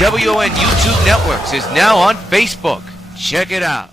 WON YouTube Networks is now on Facebook. Check it out.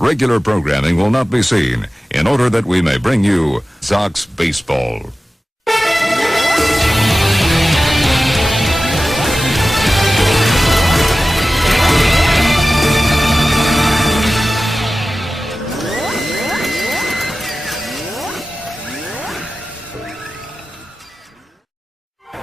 Regular programming will not be seen in order that we may bring you Sox baseball.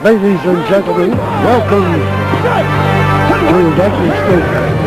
Ladies and gentlemen, welcome to Old Yankee Stadium.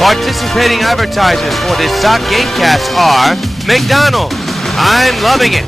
Participating advertisers for this Sox Gamecast are McDonald's, I'm loving it.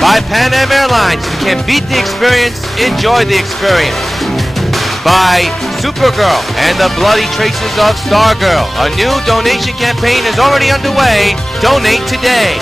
By Pan Am Airlines, if you can beat the experience, enjoy the experience. By Supergirl and the Bloody Traces of Stargirl, a new donation campaign is already underway. Donate today.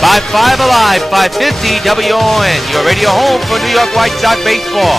By 5 Alive, 550 WON, your radio home for New York White Sox baseball.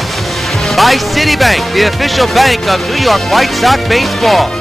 By Citibank, the official bank of New York White Sox baseball.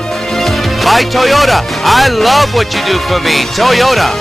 By Toyota, I love what you do for me, Toyota.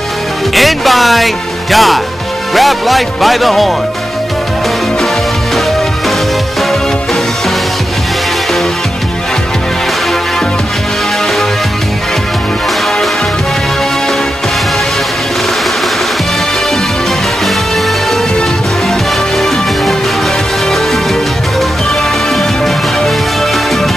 And by Dodge, grab life by the horn.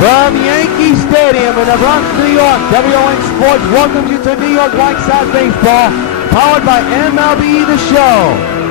From Yankee Stadium in the Bronx, New York, WON Sports welcomes you to New York White Sox baseball, powered by MLB The Show.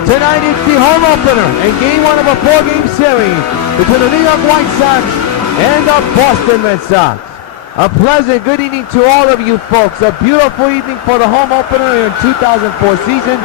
Tonight it's the home opener in Game 1 of a 4-game series between the New York White Sox and the Boston Red Sox. A pleasant good evening to all of you folks. A beautiful evening for the home opener in 2004 season.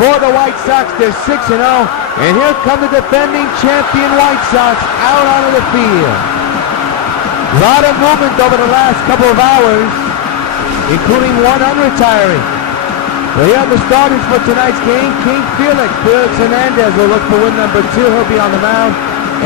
For the White Sox, they're 6-0, and here come the defending champion White Sox out onto the field. A lot of movement over the last couple of hours, including one unretiring. Well, here are the starters for tonight's game. Felix Hernandez will look for win number 2. He'll be on the mound.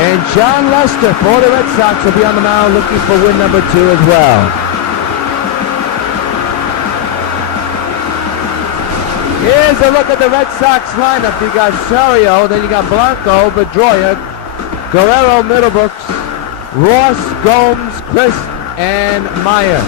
And John Lester for the Red Sox will be on the mound looking for win number 2 as well. Here's a look at the Red Sox lineup. You got Serio, then you got Blanco, Pedroia, Guerrero, Middlebrooks, Ross, Gomes, Chris, and Meyer.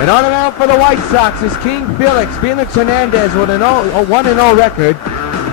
And on the mound for the White Sox is Felix Hernandez with a 1-0 record,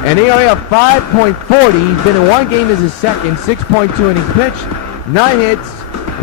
an ERA of 5.40. He's been in one game as his second, 6.2 innings pitched, 9 hits,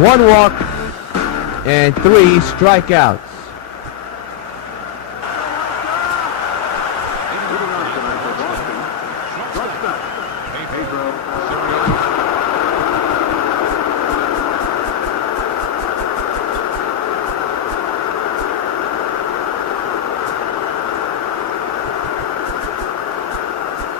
1 walk, and 3 strikeouts.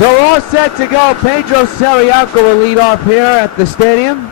So we're all set to go. Pedro Ceriaco will lead off here at the stadium.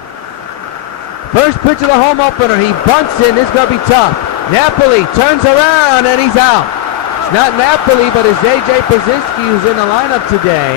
First pitch of the home opener. He bunts in. This is going to be tough. Napoli turns around and he's out. It's not Napoli, but it's A.J. Brzezinski who's in the lineup today.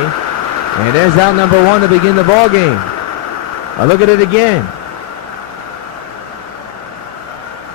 And there's out number 1 to begin the ball game. Now look at it again.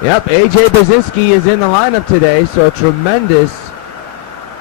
Yep, A.J. Brzezinski is in the lineup today, so a tremendous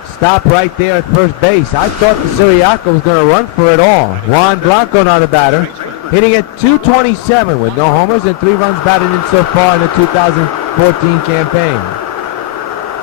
stop right there at first base. I thought the Ceriaco was going to run for it all. Juan Blanco, not a batter, hitting at .227 with no homers and 3 runs batted in so far in the 2014 campaign.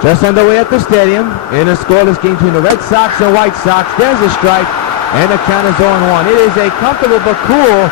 Just underway at the stadium in a scoreless game between the Red Sox and White Sox. There's a strike, and the count is 0-1. It is a comfortable but cool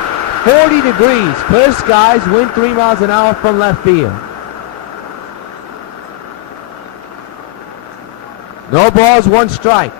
40 degrees. Clear skies, wind 3 miles an hour from left field. No balls, 1 strike.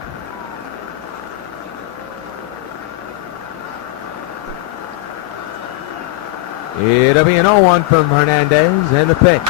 It'll be an 0-1 from Hernandez, and the pitch.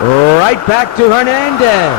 Right back to Hernandez.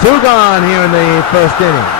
2 gone here in the first inning.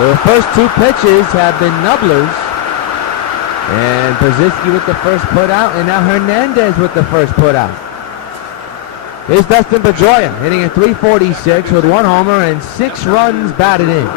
The first 2 pitches have been nubblers. And Brzezinski with the first put out, and now Hernandez with the first put out. Here's Dustin Pedroia hitting at .346 with 1 homer and 6 runs batted in.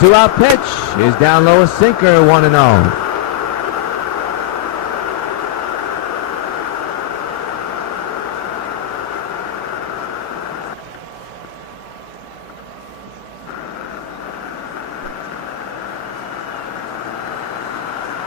Two-out pitch is down low, a sinker, 1-0.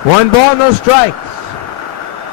One ball, no strikes.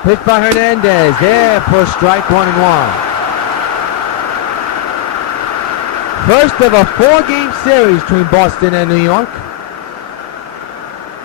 Pitch by Hernandez. There for strike 1-1. First of a 4-game series between Boston and New York.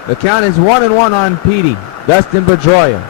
The count is 1-1 on Petey. Dustin Pedroia.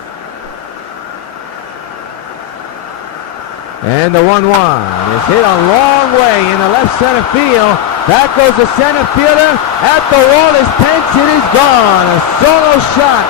And the 1-1 is hit a long way in the left center field. That goes the center fielder at the wall. His pinch hit is gone. A solo shot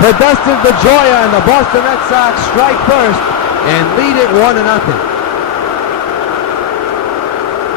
for Dustin Pedroia, and the Boston Red Sox strike first and lead it 1-0.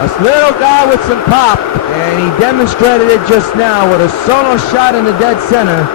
A little guy with some pop, and he demonstrated it just now with a solo shot in the dead center,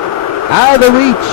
out of the reach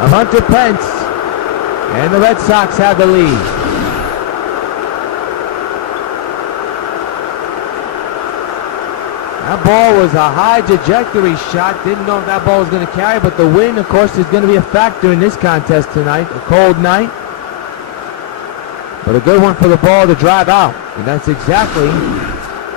of Hunter Pence, and the Red Sox have the lead. That ball was a high trajectory shot. Didn't know if that ball was going to carry, but the wind, of course, is going to be a factor in this contest tonight. A cold night. But a good one for the ball to drive out. And that's exactly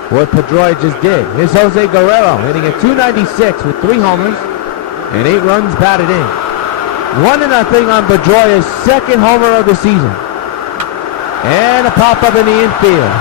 what Pedroia just did. Here's Jose Guerrero hitting at .296 with 3 homers and 8 runs batted in. 1-0 on Pedroia's second homer of the season. And a pop-up in the infield.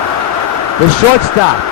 The shortstop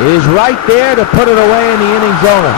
is right there to put it away in the inning's over.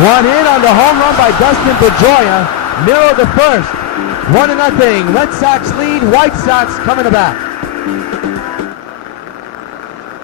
1 hit on the home run by Dustin Pedroia. Middle of the first. 1-0. Red Sox lead. White Sox coming back.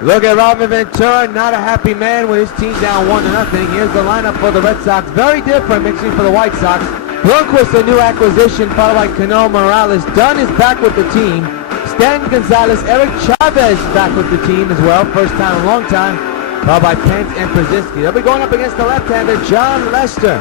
Look at Robin Ventura, not a happy man with his team down 1-0. Here's the lineup for the Red Sox. Very different mixing for the White Sox. Blomquist, a new acquisition, followed by Cano Morales. Dunn is back with the team. Stan Gonzalez, Eric Chavez back with the team as well. First time in a long time. Followed by Pence and Brzezinski. They'll be going up against the left-hander, John Lester.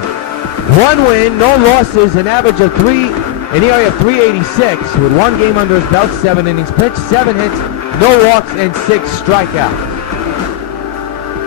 1 win, no losses, an average of 3 in the area of .386 with 1 game under his belt, 7 innings pitched, 7 hits, no walks, and 6 strikeouts.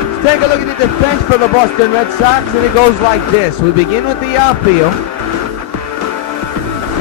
Let's take a look at the defense for the Boston Red Sox, and it goes like this. We begin with the outfield.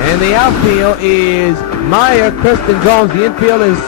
And the outfield is Meyer, Kristen Jones. The infield is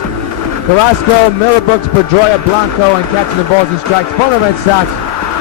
Carrasco, Miller Brooks, Pedroia, Blanco, and catching the balls and strikes for the Red Sox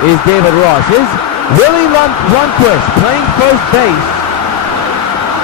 is David Ross. Here's Willie Lundqvist playing first base.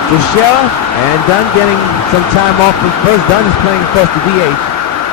Teixeira and Dunn getting some time off from first. Dunn is playing first to DH.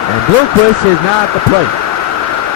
And Blomquist is now at the plate.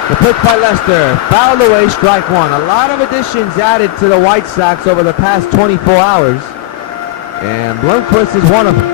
The pitch by Lester, fouled away, strike 1. A lot of additions added to the White Sox over the past 24 hours. And Blomquist is one of them.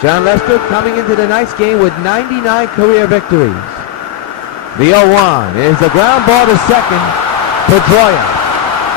John Lester coming into tonight's game with 99 career victories. The 0-1 is a ground ball to second. Pedroia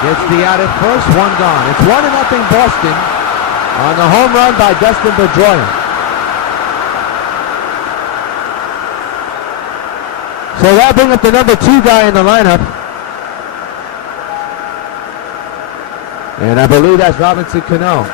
gets the out at first, 1 gone. It's 1-0 Boston on the home run by Dustin Pedroia. So that brings up the number 2 guy in the lineup. And I believe that's Robinson Cano.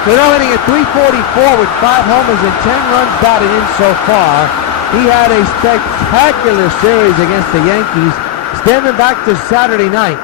Cano hitting at .344 with 5 homers and 10 runs batted in so far. He had a spectacular series against the Yankees, standing back to Saturday night.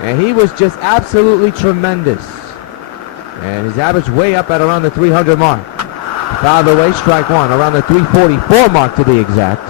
And he was just absolutely tremendous. And his average way up at around the 300 mark. Fouled away, strike 1, around the 344 mark to be exact.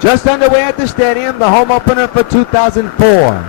Just underway at the stadium, the home opener for 2004.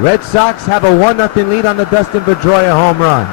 Red Sox have a 1-0 lead on the Dustin Pedroia home run.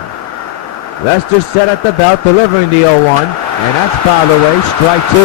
Lester set at the belt, delivering the 0-1, and that's fouled away, strike 2.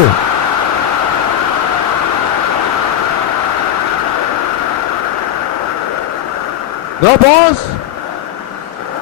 No balls,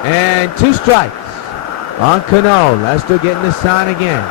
And 2 strikes on Cano. Lester getting the sign again.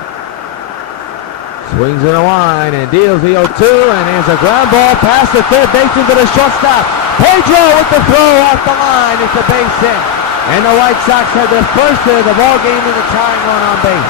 Swings in a line and deals the 0-2, and there's a ground ball past the third baseman to the shortstop. Pedro with the throw off the line. It's a base hit. And the White Sox have their first hit of the ball game with a tying run on base.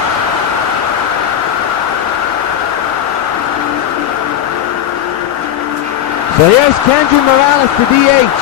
So here's Kendry Morales to DH.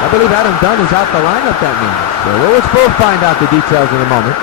I believe Adam Dunn is out the lineup, that means. So we'll find out the details in a moment.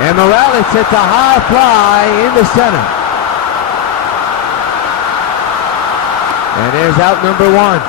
And Morales hits a high fly in the center. And there's out number 1.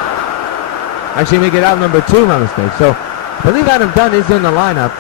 Actually, make it out number 2, my mistake. So I believe Adam Dunn is in the lineup.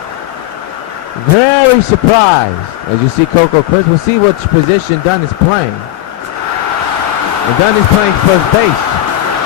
Very surprised. As you see Coco Chris, we'll see which position Dunn is playing. And Dunn is playing first base.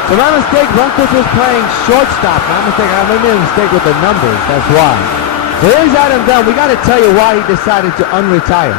So my mistake, Lundqvist was playing shortstop. My mistake, I made a mistake with the numbers, that's why. So here's Adam Dunn. We got to tell you why he decided to unretire.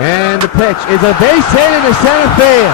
And the pitch is a base hit in the center field.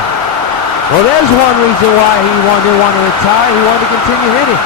Well, there's one reason why he didn't want to retire. He wanted to continue hitting.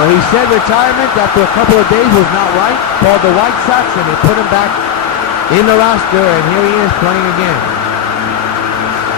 But he said retirement after a couple of days was not right. Called the White Sox and they put him back in the roster, and here he is playing again.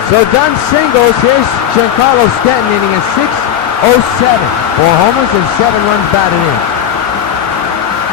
So Dunn singles. Here's Giancarlo Stanton inning at 6:07. 4 homers and 7 runs batted in.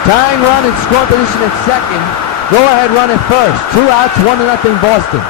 Tying run in scoring position at second. Go-ahead run at first. 2 outs, 1-0 Boston.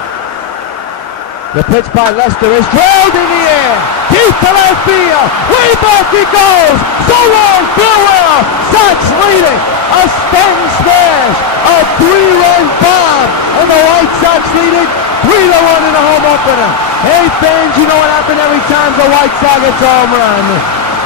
The pitch by Lester is drilled in the air. Deep to left field. Way back he goes. So long, farewell. Sox leading. A Stanton smash. A 3-run bomb. And the White Sox lead it 3-1 in the home opener. Hey fans, you know what happened every time the White Sox gets a home run.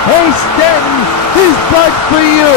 Hey Stanton, this bud's for you.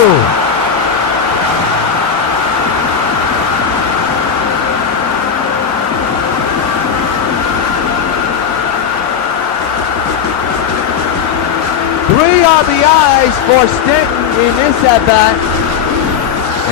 Three RBIs for Stanton in this at-bat.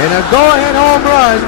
And a go-ahead home run.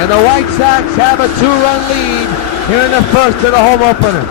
And the White Sox have a 2-run lead here in the first of the home opener.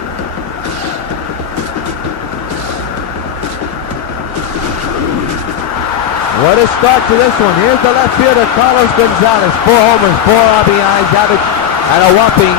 What a start to this one. Here's the left fielder, Carlos Gonzalez. 4 homers, 4 RBIs, average at a whopping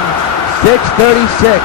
.636.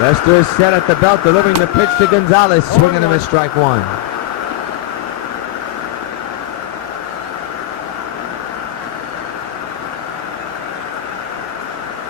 Lester is set at the belt, delivering the pitch to Gonzalez, swinging him at strike 1.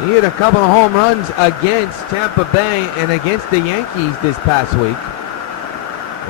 He hit a couple of home runs against Tampa Bay and against the Yankees this past week.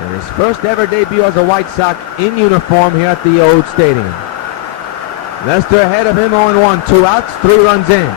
And his first ever debut as a White Sox in uniform here at the Old Stadium. Lester ahead of him 0-1, 2 outs, 3 runs in.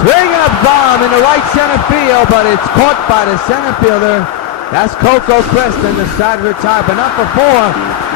Swinging a bomb in the right center field, but it's caught by the center fielder. That's Coco Crist and the side retired, but not for 4.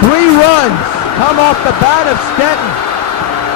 3 runs come off the bat of Stanton.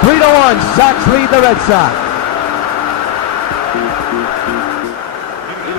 3-1, Sox lead the Red Sox.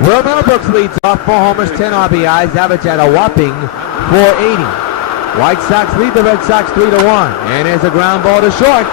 Will Middlebrooks leads off, 4 homers, 10 RBIs, average at a whopping .480. White Sox lead the Red Sox 3-1. And there's a ground ball to short.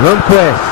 Lundqvist.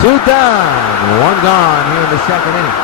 2 down, 1 gone here in the second inning.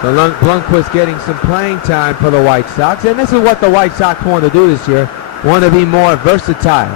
So Lundqvist getting some playing time for the White Sox. And this is what the White Sox want to do this year. Want to be more versatile.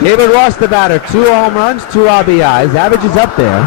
David Ross, the batter, 2 home runs, 2 RBIs. Average is up there.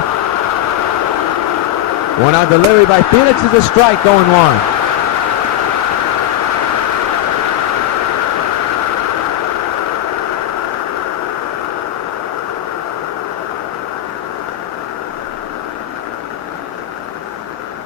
1 out delivery by Felix is a strike, 0-1.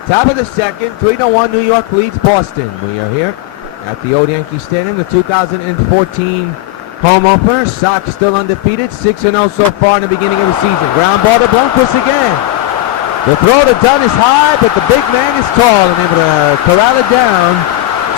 Top of the second, 3-1, New York leads Boston. We are here at the Old Yankee Stadium, the 2014 home opener. Sox still undefeated, 6-0 so far in the beginning of the season. Ground ball to Blomqvist again. The throw to Dunn is high, but the big man is tall and able to corral it down.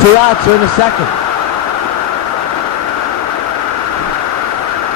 2 outs in the second.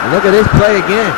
And look at this play again.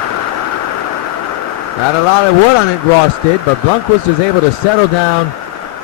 Got a lot of wood on it, Ross did, but Blomqvist was able to settle down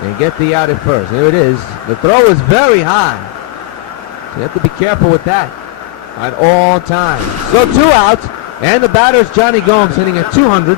and get the out at first. There it is. The throw is very high. So you have to be careful with that at all times. So 2 outs. And the batter is Johnny Gomes, hitting at 200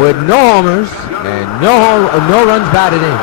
with no homers and no runs batted in.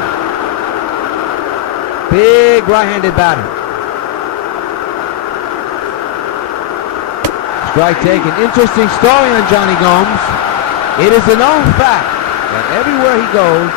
Big right-handed batter. Strike taken. Interesting story on Johnny Gomes. It is a known fact that everywhere he goes,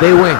they win.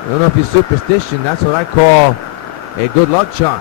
I don't know if you're superstition. That's what I call a good luck charm.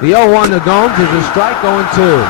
The 0-1 to Gomes is a strike, 0-2.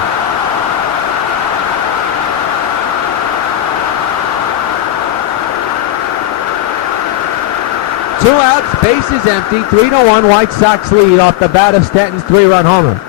Two outs, bases empty, 3-1, White Sox lead off the bat of Stanton's 3-run homer.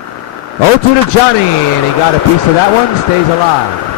0-2 to Johnny, and he got a piece of that one, stays alive.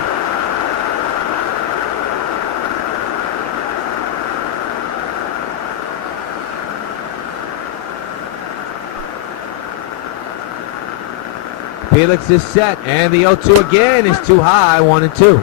Felix is set, and the 0-2 again is too high, 1-2.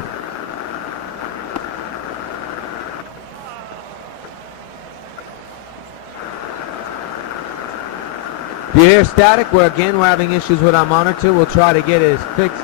If you hear static, we're having issues with our monitor. We'll try to get it fixed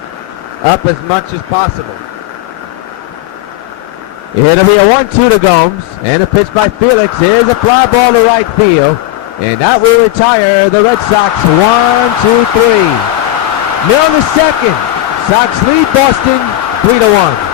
up as much as possible. It'll be a 1-2 to Gomes, and a pitch by Felix is a fly ball to right field, and that will retire the Red Sox. 1-2-3. Mill the second. Sox lead Boston 3-1.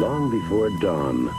Long before dawn,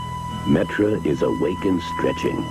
Metra is awake and stretching.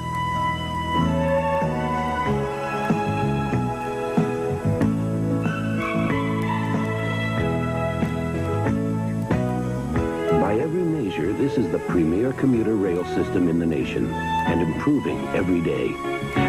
By every measure, this is the premier commuter rail system in the nation, and improving every day.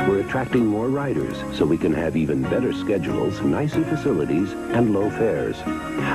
We're attracting more riders so we can have even better schedules, nicer facilities, and low fares.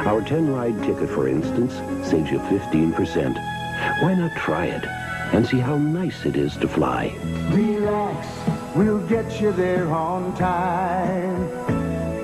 Our 10-ride ticket, for instance, saves you 15%. Why not try it and see how nice it is to fly? Relax, we'll get you there on time.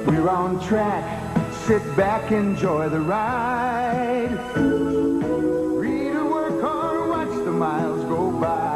We're on track, sit back, enjoy the ride. Read or work or watch the miles go by.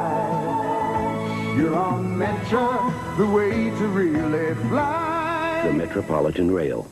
You're on Metra, the way to really fly. The Metropolitan Rail.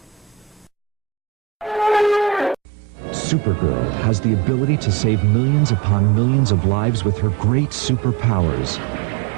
Supergirl has the ability to save millions upon millions of lives with her great superpowers.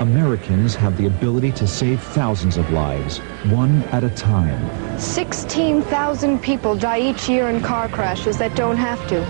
Americans have the ability to save thousands of lives, one at a time. 16,000 people die each year in car crashes that don't have to.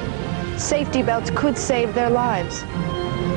Safety belts could save their lives.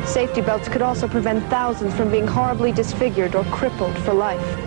Safety belts could also prevent thousands from being horribly disfigured or crippled for life.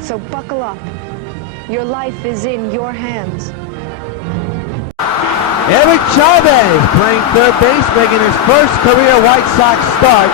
So buckle up. Your life is in your hands. Eric Chavez playing third base, making his first career White Sox start.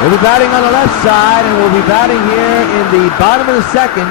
He'll be batting on the left side, and will be batting here in the bottom of the second.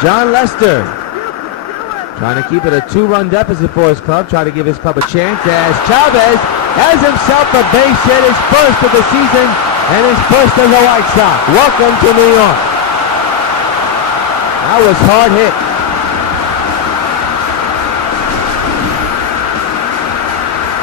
John Lester trying to keep it a 2-run deficit for his club, try to give his club a chance as Chavez has himself a base hit, his first of the season, and his first as a White Sox. Welcome to New York. That was hard hit.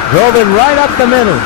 Drove it right up the middle.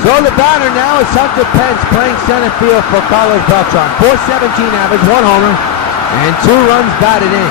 So the batter now is Hunter Pence playing center field for Carlos Beltran. .417 average, 1 homer, and 2 runs batted in.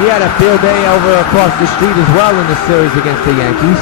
He had a field day over across the street as well in the series against the Yankees.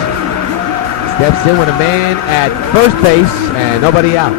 Steps in with a man at first base and nobody out.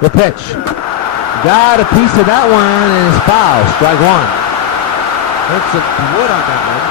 The pitch. Got a piece of that one and it's foul. Strike 1. Hurt some wood on that one.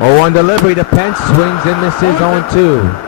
0-1. 0-1 delivery to Pence. Swings and misses. 0-2.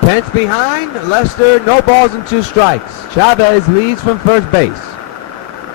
Pence behind, Lester, no balls and 2 strikes. Chavez leads from first base.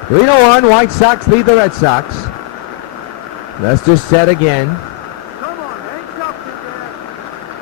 3-1, White Sox lead the Red Sox. Lester set again.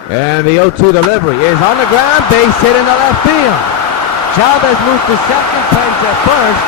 And the 0-2 delivery is on the ground, base hit in the left field. Chavez moves to second, Pence at first.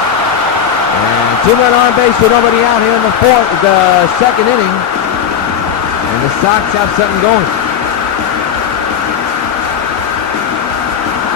And 2 men on base with nobody out here in the second inning. And the Sox have something going.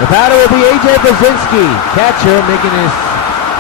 The batter will be A.J. Brzezinski, catcher, making his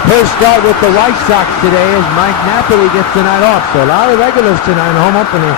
first start with the White Sox today as Mike Napoli gets the night off. So a lot of regulars tonight, home opener,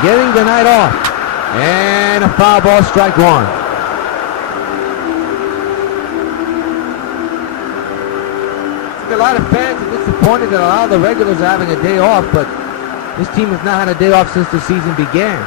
getting the night off. And a foul ball, strike one. A lot of fans are disappointed that a lot of the regulars are having a day off, but this team has not had a day off since the season began.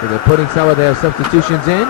So they're putting some of their substitutions in.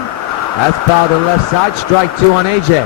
That's foul to the left side, strike 2 on A.J.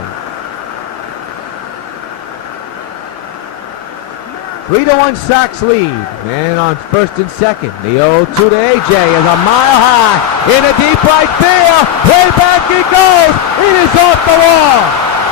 3-1 Sox lead. And on first and second, the 0-2 to A.J. is a mile high in a deep right field. Way back it goes. It is off the wall.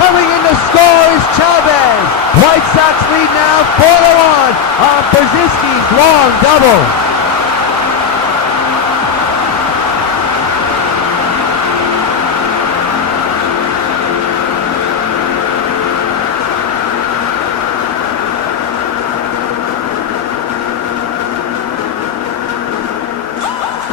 Coming in to score is Chavez. White Sox lead now 4-1 on Brzezinski's long double.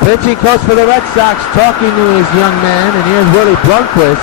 Pitching coach for the Red Sox talking to his young man, and here's Willie Blomquist,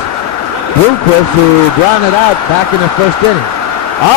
who grounded out back in the first inning.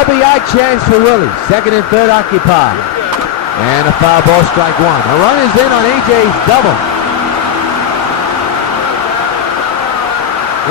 RBI chance for Willie, second and third occupied. And a foul ball, strike one. A run is in on A.J.'s double.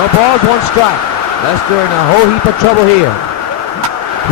No balls, 1 strike. Lester in a whole heap of trouble here.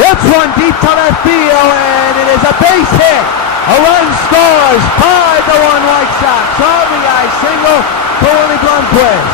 Hits one deep to left field, and it is a base hit. A run scores, 5-1 White Sox. RBI single for Willie Blomquist.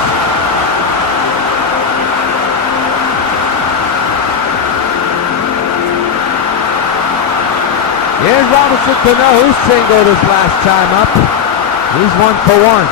Here's Robinson Cano, who singled his last time up. He's 1 for 1.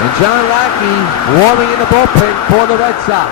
And John Lackey warming in the bullpen for the Red Sox.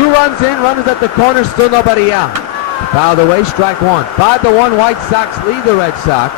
2 runs in, runners at the corner, still nobody out. Fouled away, strike 1. 5-1 White Sox lead the Red Sox.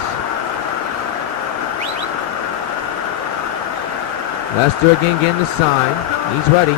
Lester again getting the sign. He's ready.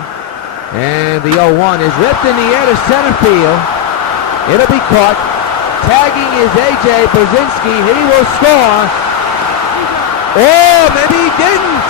And the 0-1 is ripped in the air to center field. It'll be caught. Tagging is A.J. Brzezinski. He will score. Oh, maybe he didn't.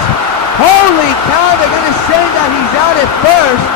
Holy cow, they're going to say that he's out at first.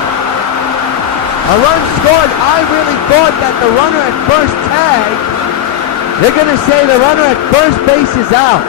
A run scored. I really thought that the runner at first tagged. They're going to say the runner at first base is out.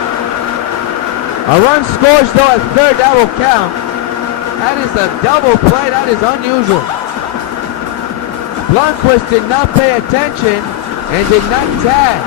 A run scores though at third, that will count. That is a double play, that is unusual. Blomquist did not pay attention and did not tag.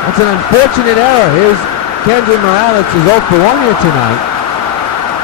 That's an unfortunate error. Here's Kendry Morales, who's 0 for 1 here tonight.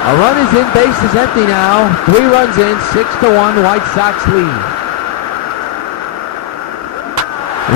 A run is in, base is empty now. 3 runs in, 6-1, White Sox lead.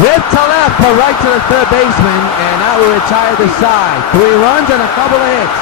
Whip to left, but right to the third baseman, and that will retire the side. 3 runs and a couple of hits.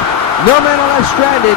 No men are left stranded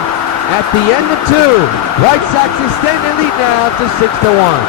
at the end of 2. White Sox extend their lead now to 6-1.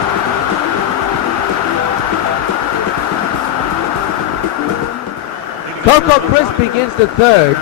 Coco Crisp begins the third.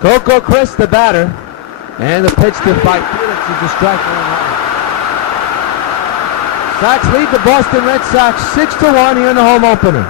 Coco Crisp, the batter, and the pitch to Fight Felix is the strike one. Sox lead the Boston Red Sox 6-1 here in the home opener.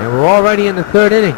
And we're already in the third inning.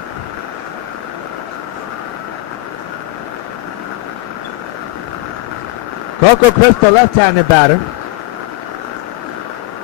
Coco Crisp, the left-handed batter,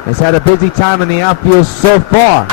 has had a busy time in the outfield so far.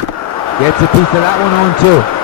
Gets a piece of that one 0-2.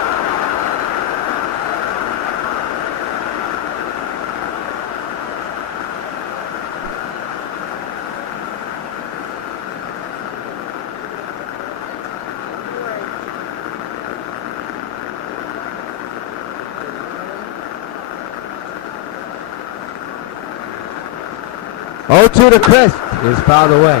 0-2 to Chris is fouled away.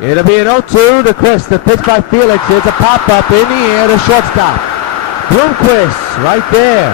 It'll be an 0-2 to Chris. The pitch by Felix. It's a pop-up in the air to shortstop. Bloomquist right there.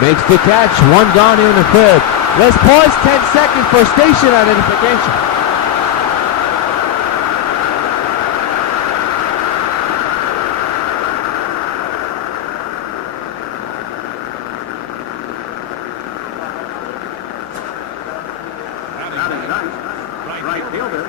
Makes the catch. One gone in the third. Let's pause 10 seconds for station identification. Right fielder.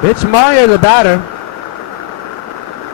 Mitch Meyer, the batter.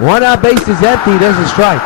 One out, base is empty. There's a strike.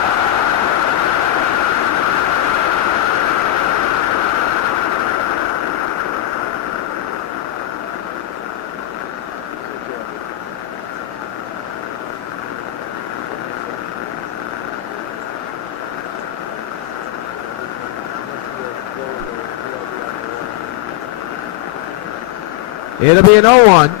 It'll be an 0-1.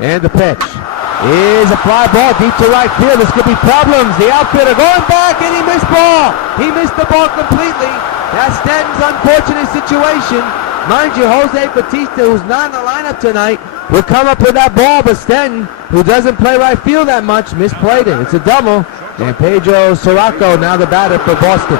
And the pitch is a fly ball deep to right field. This could be problems. The outfielder going back, and he missed ball. He missed the ball completely. That's Stanton's unfortunate situation. Mind you, Jose Batista, who's not in the lineup tonight, will come up with that ball, but Stanton, who doesn't play right field that much, misplayed it. It's a double, and Pedro Sirocco now the batter for Boston.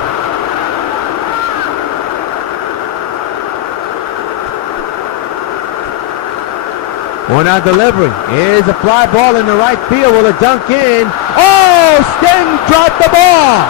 One out delivery is a fly ball in the right field. Will it dunk in? Oh, Stanton dropped the ball.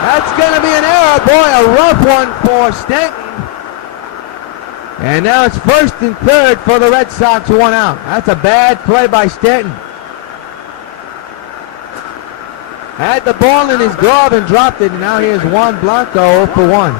That's going to be an error. Boy, a rough one for Stanton. And now it's first and third for the Red Sox, one out. That's a bad play by Stanton. Had the ball in his glove and dropped it. And now here's Juan Blanco 0 for 1.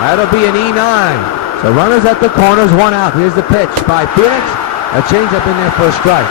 That'll be an E9. So runners at the corners, one out. Here's the pitch by Felix. A changeup in there for a strike.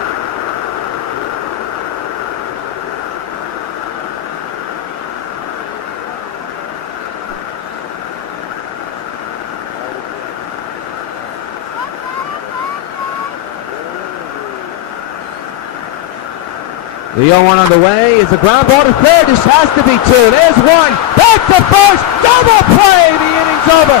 The 0-1 on the way. It's a ground ball to third. This has to be two. There's one. Back to first. Double play. The inning's over.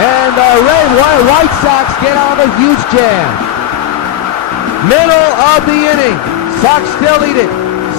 And the White Sox get out of a huge jam. Middle of the inning. Sox still lead it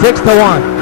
6-1.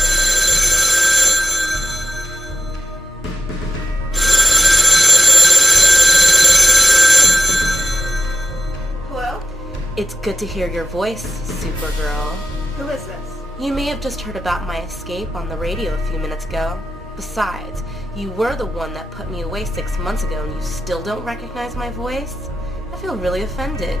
It's good to hear your voice, Supergirl. Who is this? You may have just heard about my escape on the radio a few minutes ago. Besides, you were the one that put me away 6 months ago and you still don't recognize my voice? I feel really offended.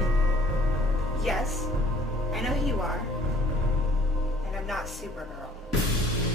Yes, I know who you are. And I'm not Supergirl.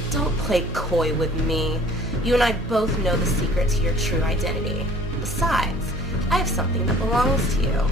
Don't play coy with me. You and I both know the secret to your true identity. Besides, I have something that belongs to you.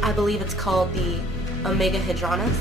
I believe it's called the Omega Hadronus.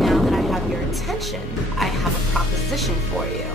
Now that I have your attention, I have a proposition for you.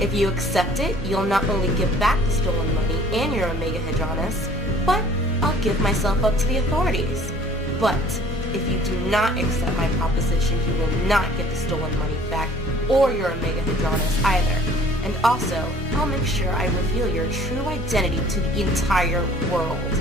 If you accept it, you'll not only give back the stolen money and your Omega Hadronus, but I'll give myself up to the authorities. But if you do not accept my proposition, you will not get the stolen money back or your Omega Hadronus either. And also, I'll make sure I reveal your true identity to the entire world.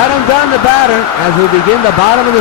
Adams on the batter as we begin the bottom of the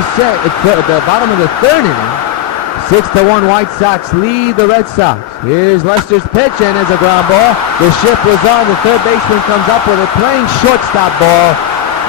third inning. 6-1 White Sox lead the Red Sox. Here's Lester's pitch, and there's a ground ball. The shift was on. The third baseman comes up with a plain shortstop ball,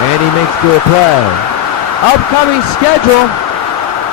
and he makes the play. Upcoming schedule.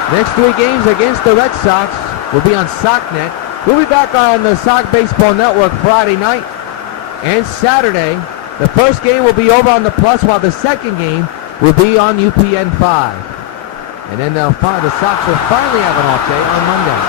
Next 3 games against the Red Sox will be on SOCNet. We'll be back on the Sox Baseball Network Friday night and Saturday. The first game will be over on the Plus, while the second game will be on UPN 5. And then the Sox will finally have an off day on Monday.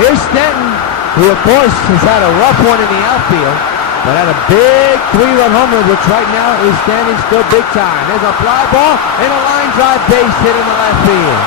Here's Stanton, who of course has had a rough one in the outfield, but had a big 3-run homer, which right now is standing still big time. There's a fly ball and a line drive base hit in the left field.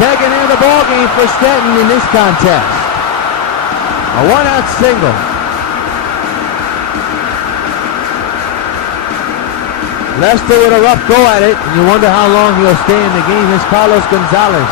Second hit of the ball game for Stanton in this contest. A 1-out single. Lester with a rough go at it, and you wonder how long he'll stay in the game. Here's Carlos Gonzalez.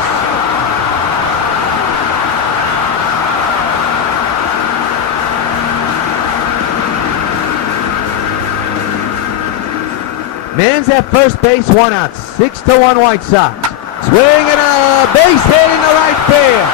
Man's at first base, 1 out. 6-1 White Sox. Swing and a base hit in the right field.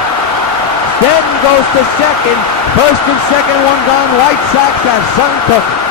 Stanton goes to second. First and second, 1 gone. White Sox have something cooking.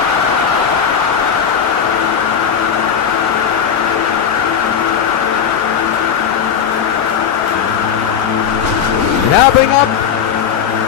Now bring up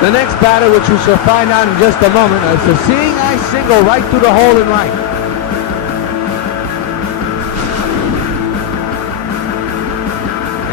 the next batter, which we shall find out in just a moment. It's a seeing eye single right through the hole in right.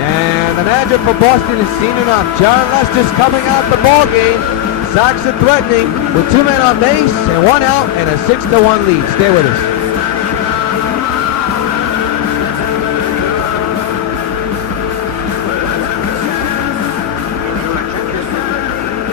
And the manager for Boston has seen enough. John Lester's coming out the ball game. Sox are threatening with 2 men on base and 1 out and a 6-1 lead. Stay with us.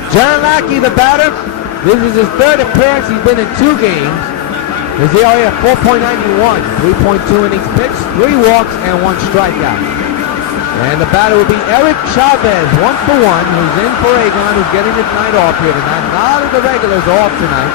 John Lackey, the batter. This is his 3rd appearance. He's been in 2 games. His ERA at 4.91, 3.2 innings pitched, 3 walks, and 1 strikeout. And the batter will be Eric Chavez, 1-for-1, who's in for Agon, who's getting his night off here tonight. A lot of the regulars are off tonight.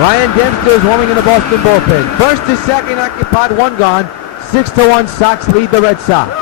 Ryan Dempster is warming in the Boston bullpen. First to second occupied, 1 gone. 6-1 Sox lead the Red Sox.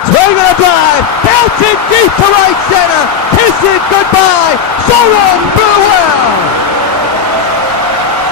Swing and a drive, belted deep to right center, kiss it goodbye, so long, farewell.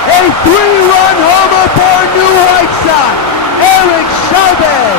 A 3-run homer for new White Sox, Eric Chavez.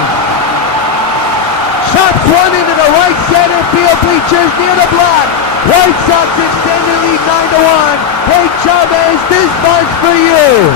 Chops one into the right center field bleachers near the block. White Sox extend the lead 9-1. Hey Chavez, this one's for you.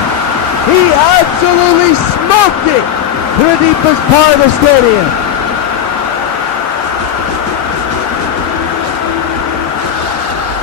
He absolutely smoked it to the deepest part of the stadium.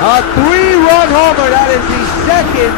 A 3-run homer. That is the second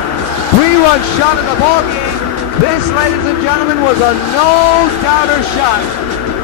3-run shot of the ballgame. This, ladies and gentlemen, was a no-doubter shot.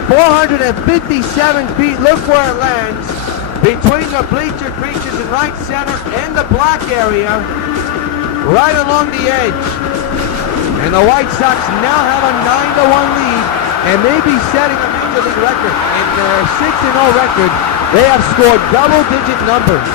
457 feet. Look where it lands. Between the bleacher creatures in right center and the black area. Right along the edge. And the White Sox now have a 9-1 lead and may be setting a major league record. In their 6-0 record, they have scored double-digit numbers.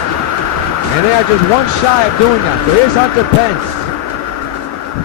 And they are just 1 shy of doing that. So here's Hunter Pence.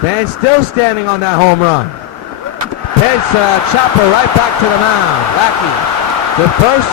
Pence still standing on that home run. Pence, chopper right back to the mound. Lackey to first.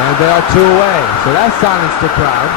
And they are 2 away. So that silenced the crowd.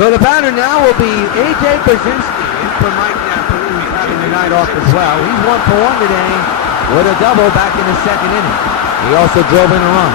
So the batter now will be A.J. Brzezinski. In for Mike Napoli, who's having the night off as well. He's 1-for-1 today with a double back in the 2nd inning. He also drove in a run.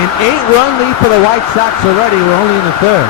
An 8-run lead for the White Sox already. We're only in the 3rd.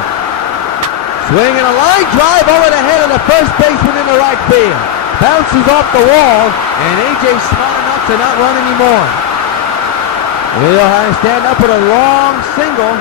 Swing and a line drive over the head of the first baseman in the right field. Bounces off the wall, and A.J.'s smart enough to not run anymore. He'll have to stand up with a long single.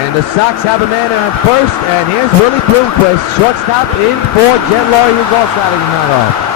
And the Sox have a man at first, and here's Willie Bloomquist, shortstop in for Jen Laurie, who's also out of the night off.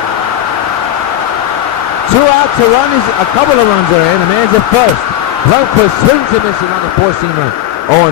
2 out to run, a couple of runs are in, the man's at first. Bloomquist swings and misses on the 4-seamer,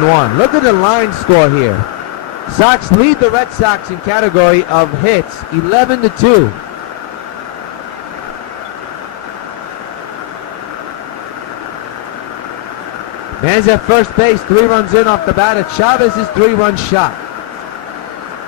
0-1. Look at the line score here. Sox lead the Red Sox in category of hits, 11-2. Man's at first base, 3 runs in off the bat of Chavez's 3-run shot.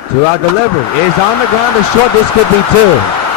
2-out delivery is on the ground to short. This could be 2.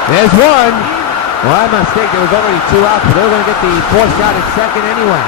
There's 1. Well, my mistake. There was already 2 outs, but they're going to get the force out at second anyway.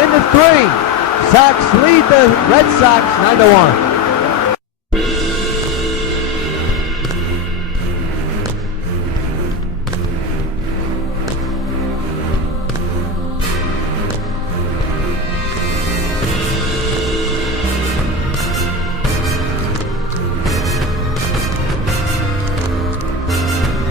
In the 3, Sox lead the Red Sox 9-1.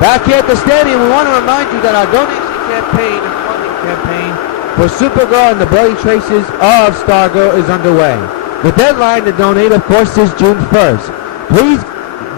Back here at the stadium, we want to remind you that our donation campaign and funding campaign for Supergirl and the Bloody Traces of Stargirl is underway. The deadline to donate, of course, is June 1st. Please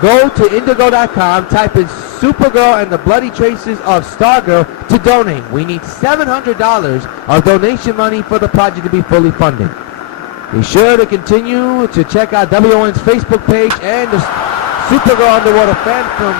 go to indigo.com, type in Supergirl and the Bloody Traces of Stargirl to donate. We need $700 of donation money for the project to be fully funded. Be sure to continue to check out W.O.N's Facebook page and the Supergirl Underwater Fan Film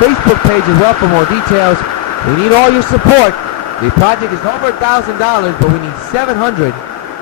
Facebook page as well for more details. We need all your support. The project is over $1,000, but we need $700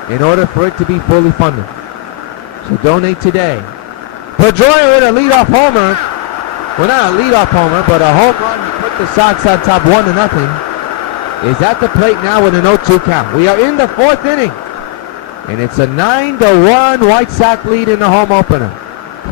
in order for it to be fully funded. So donate today. Pedroia with a leadoff homer. Well, not a leadoff homer, but a home run to put the Sox on top 1-0. Is at the plate now with an 0-2 count. We are in the 4th inning, and it's a 9-1 White Sox lead in the home opener.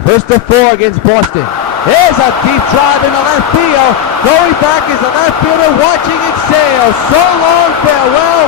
First to 4 against Boston. There's a deep drive in the left field. Going back is the left fielder watching it sail. So long, farewell.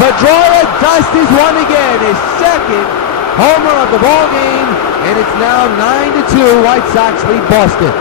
Pedroia Dust is one again. His second homer of the ball game. And it's now 9-2. White Sox lead Boston.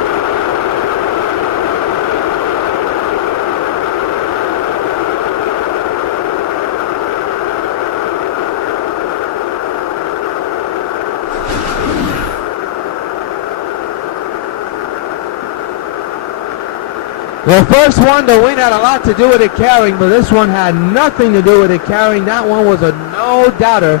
The first one to win had a lot to do with it carrying, but this one had nothing to do with it carrying. That one was a no-doubter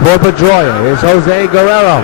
for Pedroia. Here's Jose Guerrero.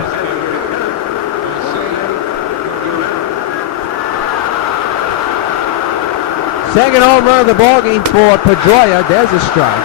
Second home run of the ballgame for Pedroia. There's a strike.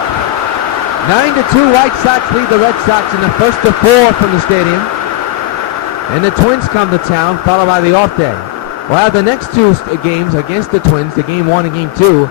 9-2 White Sox lead the Red Sox in the first to 4 from the stadium. And the Twins come to town, followed by the off day. We'll have the next 2 games against the Twins, the Game 1 and Game 2,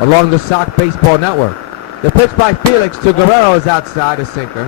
along the Sox Baseball Network. The pitch by Felix to Guerrero is outside, a sinker.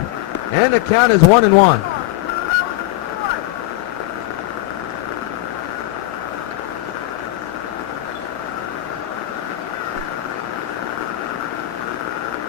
And the count is 1-1.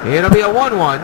It'll be a 1-1.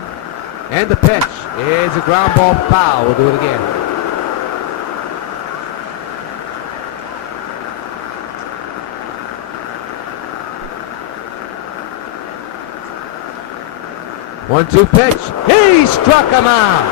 And the pitch is a ground ball foul. We'll do it again. 1-2 pitch. He struck him out.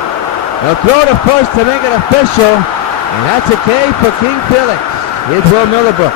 They'll throw to first to make it official. And that's a K for King Felix. Here's Will Millibrook.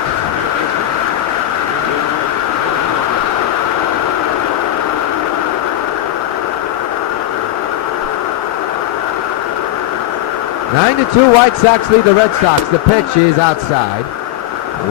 Nine to 2 White Sox lead the Red Sox. The pitch is outside.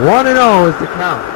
1-0 is the count.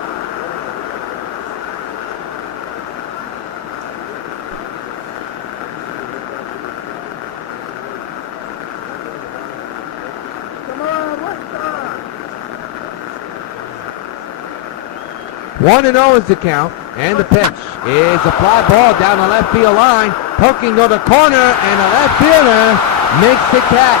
One and 0 is the count, and the pitch is a fly ball down the left field line, poking to the corner, and the left fielder makes the catch.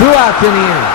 2 outs in the inning.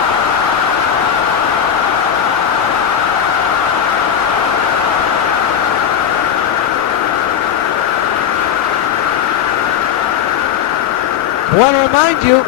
I want to remind you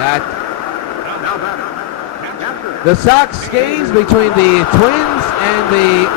that The Sox games between the Twins and the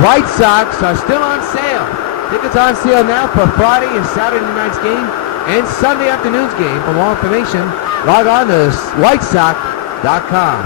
White Sox are still on sale. Tickets on sale now for Friday and Saturday night's game and Sunday afternoon's game. For more information, log on to whitesox.com.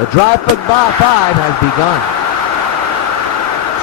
The drive for 5 has begun.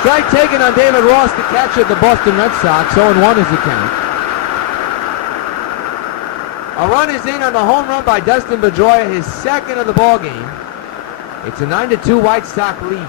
Strike taken on David Ross, the catcher of the Boston Red Sox. 0-1 is the count. A run is in on the home run by Dustin Pedroia, his second of the ball game. It's a 9-2 White Sox lead.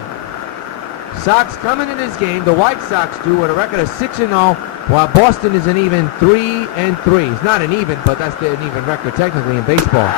Sox coming in this game, the White Sox do, with a record of 6-0, while Boston is an even 3-3. It's not an even, but that's an even record technically in baseball.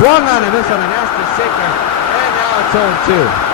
Swung on a miss on a nasty sinker, and now it's 0-2.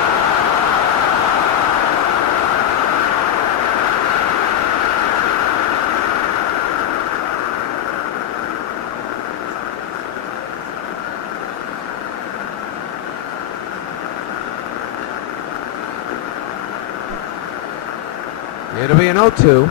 It'll be an 0-2.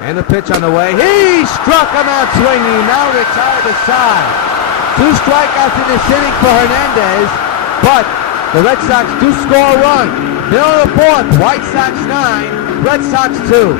And the pitch on the way. He struck him out swinging. Now retired to side. 2 strikeouts in this inning for Hernandez. But the Red Sox do score a run. Middle of the fourth. White Sox 9. Red Sox 2.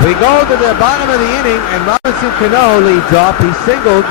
We go to the bottom of the inning, and Robinson Cano leads off. He singled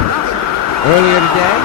earlier today.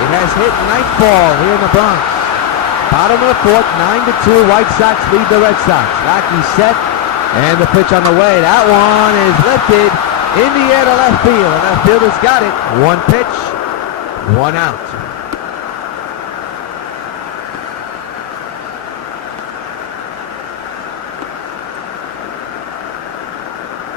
It has hit nightfall here in the Bronx. Bottom of the fourth, 9-2, White Sox lead the Red Sox. Lackey set, and the pitch on the way. That one is lifted in the air to left field. The left fielder's got it. 1 pitch, 1 out.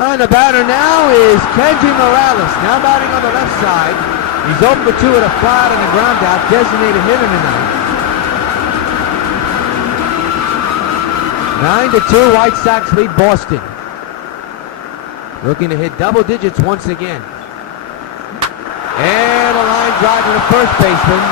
And the batter now is Kenji Morales, now batting on the left side. He's 0 for 2 with a fly on the ground out, designated hitter tonight. 9-2, White Sox lead Boston. Looking to hit double digits once again. And a line drive to the first baseman.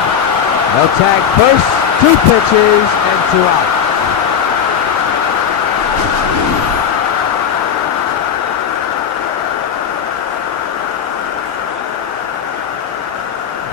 They'll tag first, 2 pitches, and 2 out.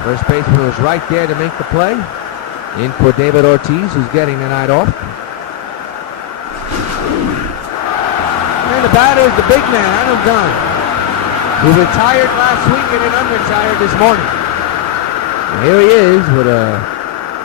First baseman was right there to make the play. In for David Ortiz, who's getting the night off. And the batter is the big man, Adam Dunn, who retired last week and then unretired this morning. And here he is with a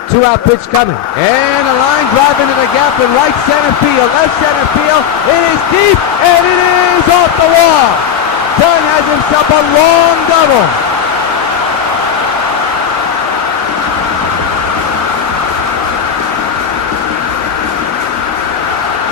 2-out pitch coming. And a line drive into the gap in right center field, left center field. It is deep, and it is off the wall. Dunn has himself a long double.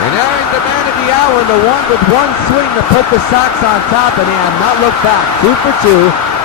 And Aaron's the man of the hour, the one with 1 swing to put the Sox on top, and they have not looked back. 2 for 2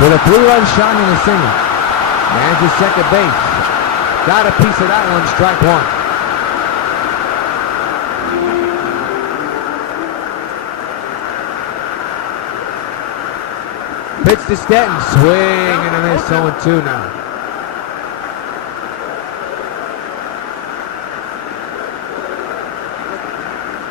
with a 3-run shot and a single. Man to second base. Got a piece of that one, strike 1. Pitch to Stanton, swing and a miss, 0-2 now.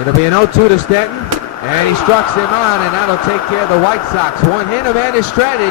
It'll be an 0-2 to Stanton, and he strikes him on, and that'll take care of the White Sox. One hitter, man is stranded.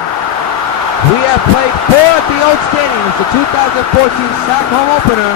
We have played 4 at the Old Stadium. It's the 2014 Sox home opener.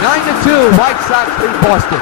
9-2, White Sox lead Boston.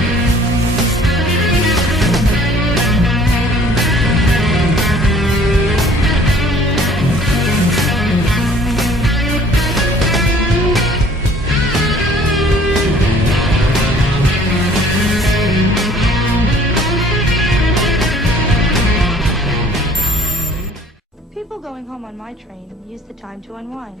People going home on my train use the time to unwind.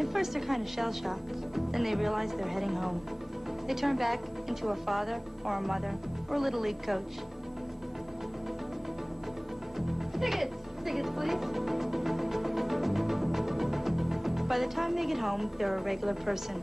At first, they're kind of shell-shocked. Then they realize they're heading home. They turn back into a father or a mother or a Little League coach. Tickets! Tickets, please. By the time they get home, they're a regular person.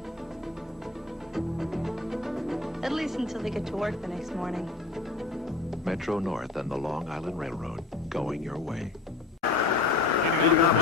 At least until they get to work the next morning. Metro North and the Long Island Railroad, going your way.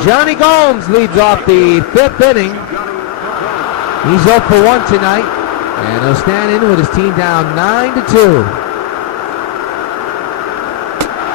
Johnny Gomes leads off the 5th inning. He's 0 for 1 tonight, and he'll stand in with his team down 9-2.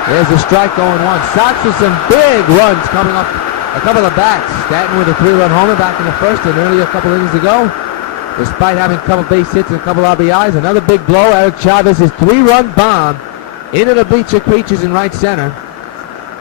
There's a strike going one. Sox with some big runs coming up a couple of bats. Stanton with a 3-run homer back in the first and earlier a couple innings ago. Despite having a couple base hits and a couple RBIs, another big blow. Eric Chavez's 3-run bomb into the bleacher creatures in right center.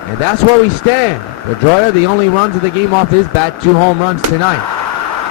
And that's where we stand. Pedroia, the only runs of the game off his bat, 2 home runs tonight.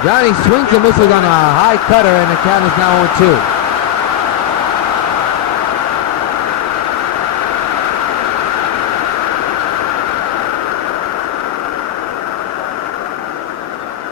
Johnny swings and misses on a high cutter, and the count is now 0-2.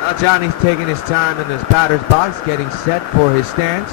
Now Johnny's taking his time in his batter's box, getting set for his stance.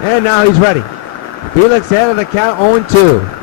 And now he's ready. Felix ahead of the count, 0-2.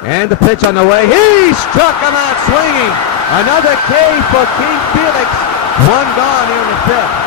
And the pitch on the way. He struck him out swinging. Another K for King Felix. 1 gone here in the 5th.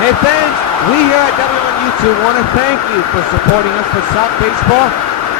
Hey fans, we here at W.O.N YouTube want to thank you for supporting us for Sox Baseball.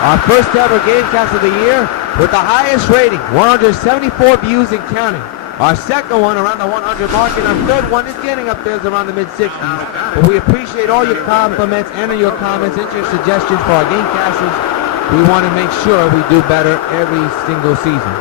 Our first ever gamecast of the year with the highest rating, 174 views and counting. Our second one around the 100 mark, and our third one is getting up there around the mid-60s. But we appreciate all your compliments and your comments and your suggestions for our gamecasters. We want to make sure we do better every single season.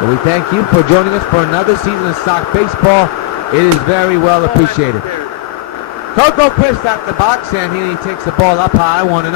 So we thank you for joining us for another season of Sox Baseball. It is very well appreciated. Coco Christ at the box, and he takes the ball up high, 1-0.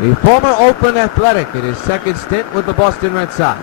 The former Oakland Athletic in his second stint with the Boston Red Sox.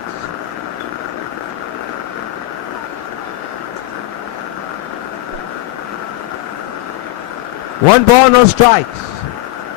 One ball, no strikes.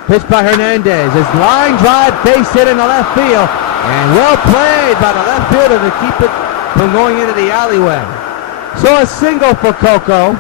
Pitched by Hernandez. His line drive, base hit in the left field. And well played by the left fielder to keep it from going into the alleyway. So a single for Coco.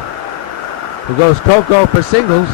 Who goes Coco for singles.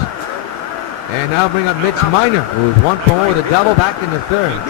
And now bring up Mitch Minor, who is 1 for 1 with a double back in the 3rd.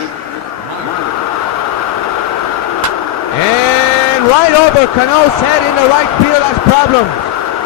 And right over Cano's head into right field. That's problem.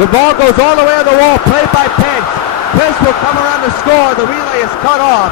The ball goes all the way to the wall. Played by Pence. Pence will come around to score. The relay is cut off.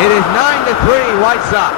It is 9-3 White Sox.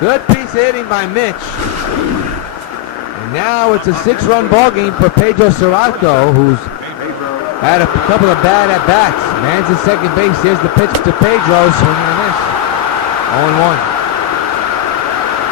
Good piece of hitting by Mitch. And now it's a 6-run ball game for Pedro Cerrato, who's had a couple of bad at-bats. Man's at second base. Here's the pitch to Pedro. Swinging and miss. 0-1.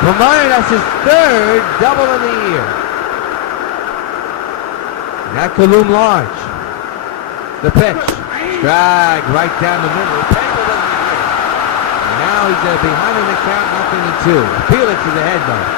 For Meyer, that's his 3rd double of the year. And that could loom large. The pitch. Drag right down the middle. Pedro doesn't get it. And now he's behind in the count, 0-2. Felix is ahead, though.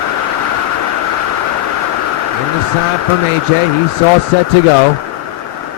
In the side from AJ. He's all set to go.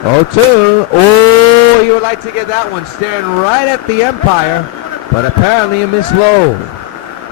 0-2. Oh, you would like to get that one. Staring right at the umpire. But apparently a miss low.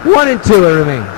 1-2 it remains.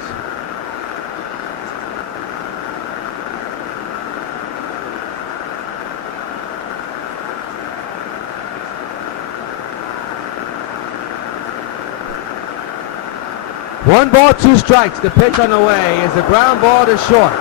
One ball, 2 strikes. The pitch on the way is a ground ball to short.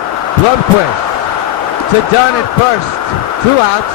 Blomqvist to Dunn at first. 2 outs.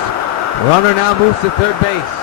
Runner now moves to 3rd base.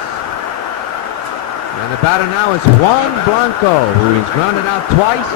And the batter now is Juan Blanco, who he's grounded out twice.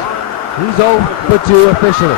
He's 0 for 2 officially.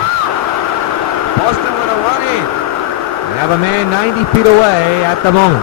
Boston with a run in. They have a man 90 feet away at the moment.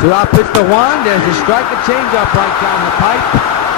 2 out pitch to Juan. There's a strike, a changeup right down the pipe.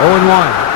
0-1.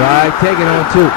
Strike taken 0-2.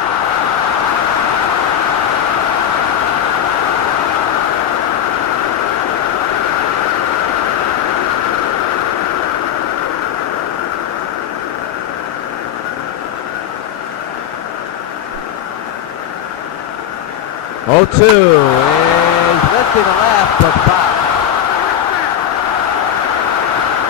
0-2 is lifted to left, but foul.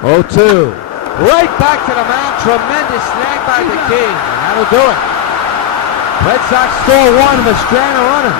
0-2. Right back to the mound. Tremendous snag by the King. And that'll do it. Red Sox score one with stranded runner.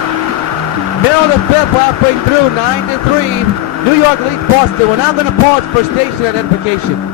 Middle of the fifth, halfway through, 9-3. New York leads Boston. We're now going to pause for station identification.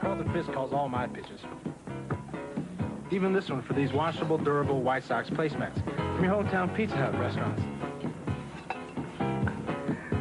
Carlton Fisk calls all my pitches. Even this one for these washable, durable White Sox placemats from your hometown Pizza Hut restaurants.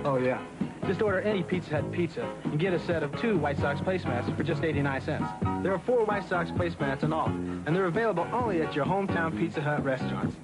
Oh yeah, just order any Pizza Hut pizza and get a set of 2 White Sox placemats for just 89 cents. There are 4 White Sox placemats in all, and they're available only at your hometown Pizza Hut restaurants.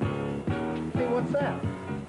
Hey, what's that?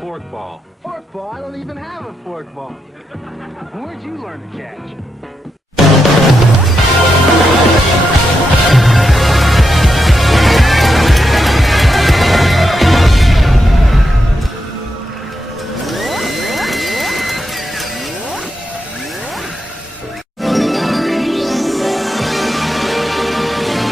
Fork ball. Fork ball? I don't even have a fork ball. Where'd you learn to catch?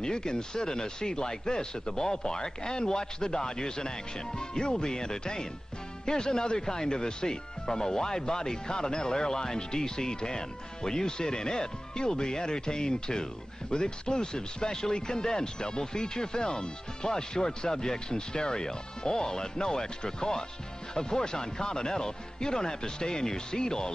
You can sit in a seat like this at the ballpark and watch the Dodgers in action. You'll be entertained. Here's another kind of a seat from a wide-bodied Continental Airlines DC-10. When you sit in it, you'll be entertained too, with exclusive specially condensed double feature films, plus short subjects in stereo, all at no extra cost. Of course, on Continental, you don't have to stay in your seat all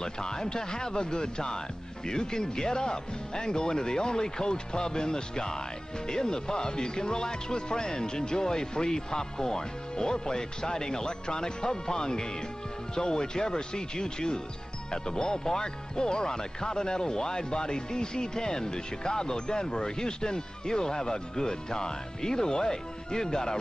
the time to have a good time. You can get up and go into the only coach pub in the sky. In the pub, you can relax with friends, enjoy free popcorn, or play exciting electronic pub pong games. So whichever seat you choose, at the ballpark or on a Continental wide-body DC-10 to Chicago, Denver, or Houston, you'll have a good time. Either way, you've got a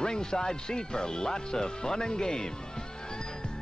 ringside seat for lots of fun and games.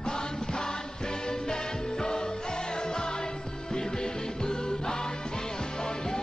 On Continental Airlines, we really move our tail for you.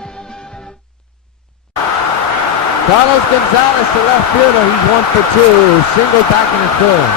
Carlos Gonzalez to left fielder. He's 1 for 2. Single back in the third.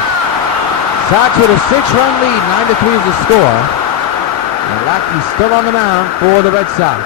Sox with a 6-run lead. 9-3 is the score. And Lackey's still on the mound for the Red Sox.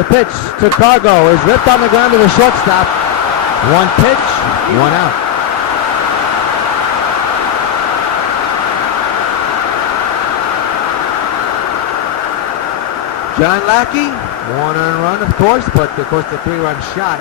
The pitch to Cargo is ripped on the ground to the shortstop. 1 pitch, 1 out. John Lackey, 1 earned run, of course, but of course the 3-run shot.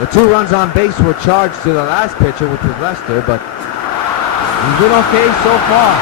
The 2 runs on base were charged to the last pitcher, which was Lester, but he's been okay so far.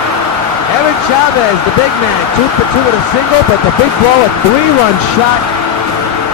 Eric Chavez, the big man, 2 for 2 with a single, but the big blow, a 3-run shot,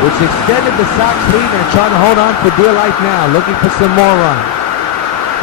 which extended the Sox lead, and they're trying to hold on for dear life now, looking for some more runs.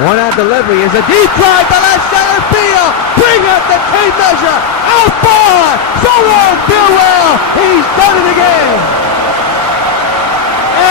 1-out delivery is a deep drive to left center field. Bring out the tape measure. Out far. So long, farewell. He's done it again.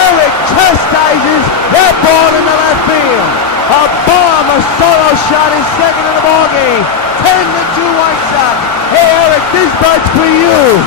Eric chastises that ball in the left field. A bomb, a solo shot is second in the ballgame. 10-2 White Sox. Hey, Eric, this bird's for you.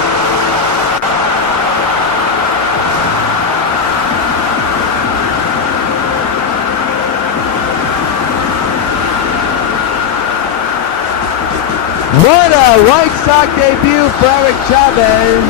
What a White Sox debut for Eric Chavez.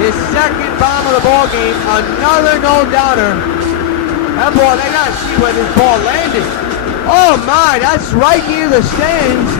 His second bomb of the ball game. Another no-doubter. That ball, they gotta see where this ball landed. Oh my, that's right near the stands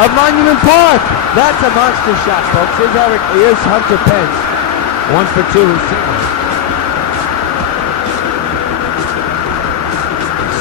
of Monument Park. That's a monster shot, folks. Here's Hunter Pence. 1 for 2 with single.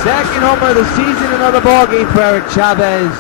Second homer of the season, another ball game for Eric Chavez.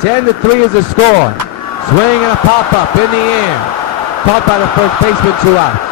10-3 is the score. Swing and a pop-up in the air. Caught by the first baseman, 2 outs.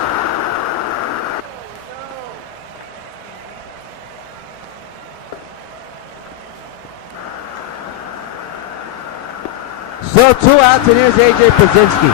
So 2 outs, and here's A.J. Pruszynski.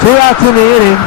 Two outs in the inning.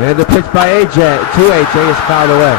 And the pitch by A.J. to A.J. is fouled away.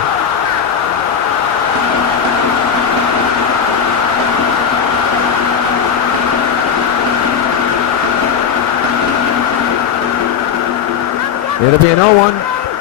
It'll be an 0-1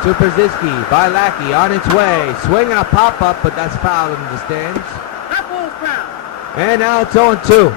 to Brzezinski by Lackey on its way. Swing and a pop-up, but that's foul in the stands. That ball's foul. And now it's 0-2.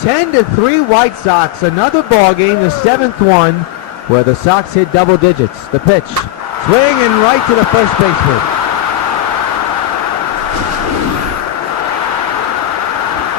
Ten to 3 White Sox. Another ball game, the 7th one, where the Sox hit double digits. The pitch. Swing and right to the first baseman.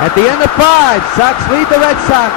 At the end of 5, Sox lead the Red Sox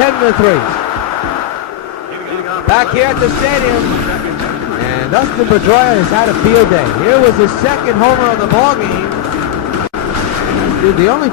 10-3. Back here at the stadium, and Dustin Pedroia has had a field day. Here was his second homer of the ball game. The only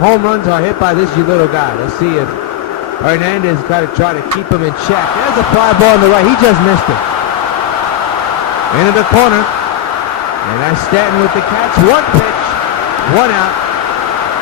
home runs are hit by this little guy. Let's see if Hernandez got to try to keep him in check. There's a fly ball on the right. He just missed it. Into the corner, and that's Stanton with the catch. 1 pitch, 1 out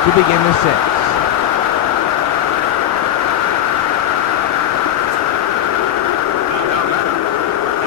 to begin the 6th.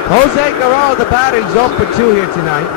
Jose Guerrero, the batter, he's 0 for 2 here tonight.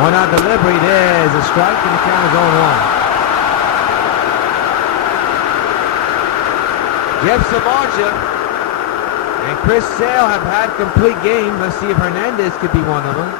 1 out delivery. There's a strike, and the count is 0-1. Jeff Samardzija and Chris Sale have had complete games. Let's see if Hernandez could be one of them.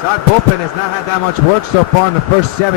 Sox bullpen has not had that much work so far in the first 6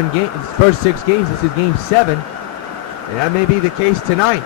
games. This is game 7, and that may be the case tonight.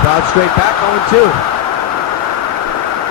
Crowd straight back, 0-2.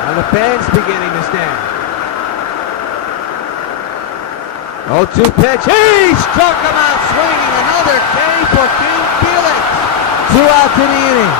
Now the fans beginning to stand. 0-2 pitch. He struck him out swinging. Another K for King Felix. 2 outs in the inning.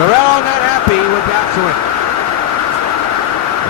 Guerrero not happy with that swing.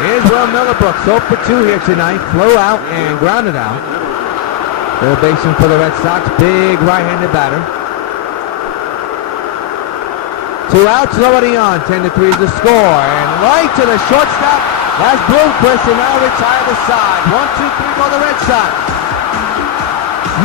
Here's Will Millebrooks, 0 for 2 here tonight. Flew out and grounded out. Third baseman for the Red Sox, big right-handed batter. 2 outs, nobody on. 10-3 is the score. And right to the shortstop. That's Bloomquist, and now retire the side. 1-2-3 for the Red Sox.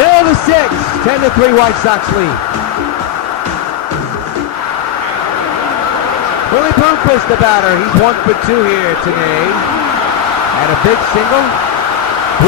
Middle of the 6th. 10-3 White Sox lead. Willie Bloomquist, the batter. He's 1 for 2 here today. Had a big single.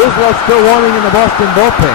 Roosevelt still warming in the Boston bullpen.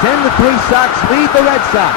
10-3 Sox lead the Red Sox.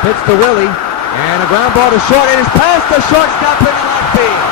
Pitch to Willie. And a ground ball to short. It is past the shortstop in the left field.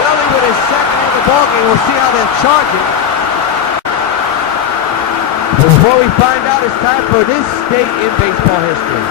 Willie with his second of the ball game. We'll see how they'll charge it. Before we find out, it's time for this date in baseball history.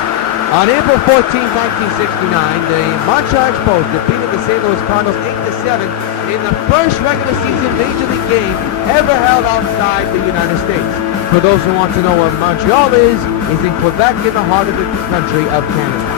On April 14, 1969, the Montreal Expos defeated the St. Louis Cardinals 8-7 in the first regular season Major League game ever held outside the United States. For those who want to know where Montreal is in Quebec, in the heart of the country of Canada.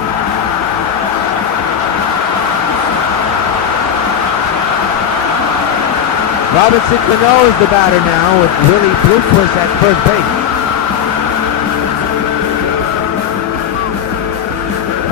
Robinson Cano is the batter now with Willie Bloomquist at first base.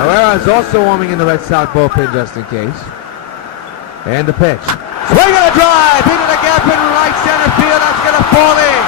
Herrera is also warming in the Red Sox bullpen just in case. And the pitch. Swing and a drive into the gap in right center field. That's going to fall in.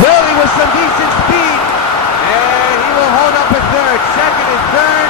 Willie with some decent speed. And he will hold up at third. Second and third.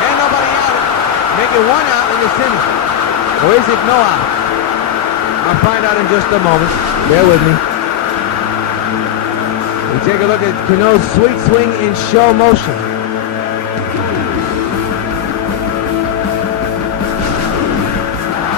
And nobody out. Make it 1 out in this inning. Or is it no out? I'll find out in just a moment. Bear with me. We take a look at Cano's sweet swing in show motion.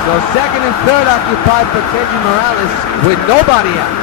So second and third occupied for Kenji Morales with nobody out.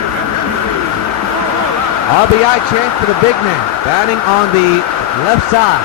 RBI chance for the big man. Batting on the left side.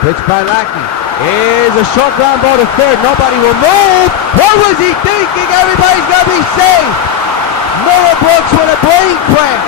Pitch by Lackey. Is a short ground ball to third. Nobody will move. What was he thinking? Everybody's got to be safe. Millebrooks with a brain cramp.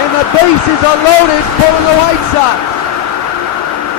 And the bases are loaded for the White Sox.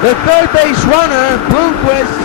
The third base runner, Bloomquist,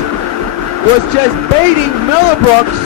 was just baiting Millebrooks,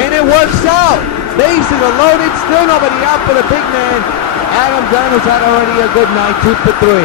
and it works out. Bases are loaded. Still nobody out for the big man. Adam Dunn has had already a good night. 2 for 3.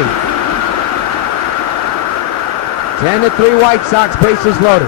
10-3 White Sox, bases loaded.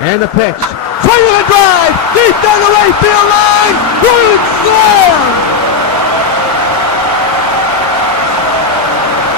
And the pitch. Swing and a drive! Deep down the right field line! Good slam!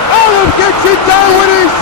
Adam gets it down with his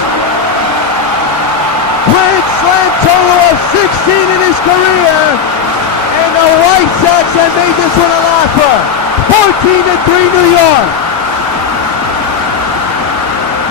grand slam total of 16 in his career. And the the White Sox have made this one a laugher. 14-3 New York.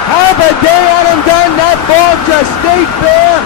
Have a day Adam Dunn. That ball just stayed fair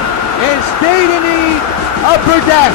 and stayed in the upper deck.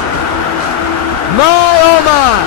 My oh my.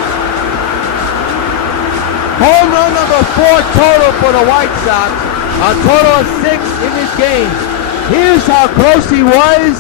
Home run number 4 total for the White Sox. A total of 6 in this game. Here's how close he was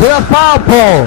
to the foul pole.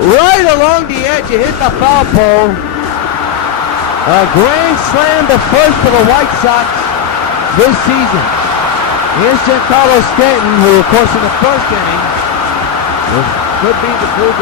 Right along the edge, you hit the foul pole. A grand slam, the first for the White Sox this season. Here's Giancarlo Stanton, who of course in the first inning could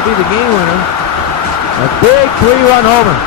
be the game winner. A big 3-run homer.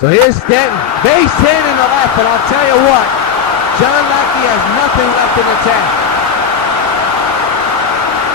So here's Stanton, base hit in the left, but I'll tell you what, John Lackey has nothing left in the tank.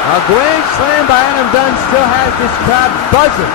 A grand slam by Adam Dunn still has this crowd buzzing.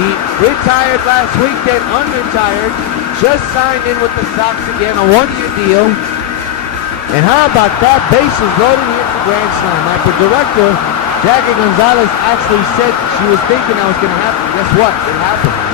He retired last week, then unretired, just signed in with the Sox again, a 1-year deal. And how about that, bases loaded, he hits the grand slam. Like the director, Jackie Gonzalez, actually said she was thinking that was going to happen. Guess what? It happened.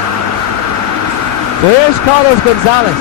So here's Carlos Gonzalez.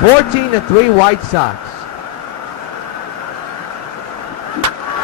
14-3 White Sox.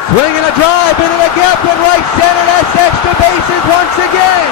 Swinging a drive into the gap in right center. That's extra bases once again.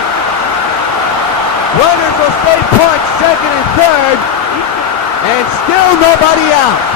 Runners will stay put, second and third, and still nobody out.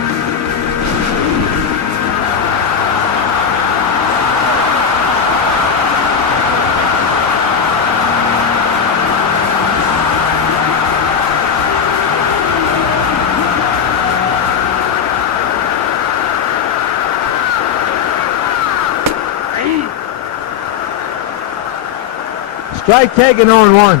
Strike taken on 1.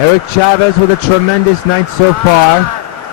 Eric Chavez with a tremendous night so far.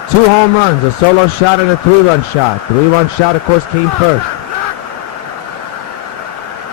2 home runs, a solo shot and a 3-run shot. 3-run shot, of course, came first.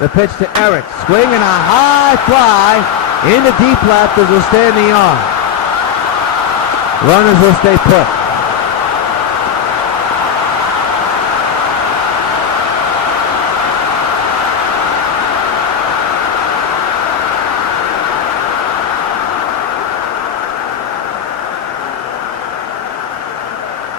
The pitch to Eric, swinging a high fly into deep left as will stay in the yard. Runners will stay put.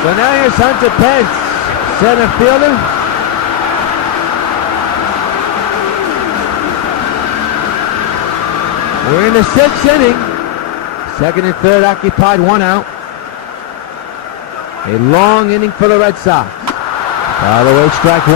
So now here's Hunter Pence, center fielder. We're in the 6th inning. Second and third occupied, 1 out. A long inning for the Red Sox. All the way, strike 1.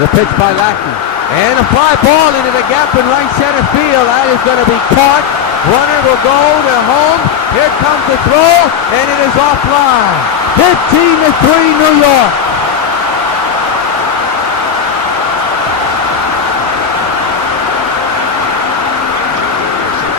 The pitch by Lackey. And a fly ball into the gap in right center field. That is going to be caught. Runner will go to home. Here comes the throw, and it is offline. 15-3 New York.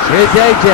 Here's AJ.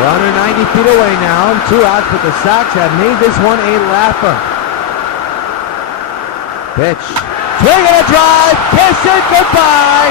Runner 90 feet away now. 2 outs, but the Sox have made this one a laugher. Pitch. Swing and a drive. Kiss it goodbye.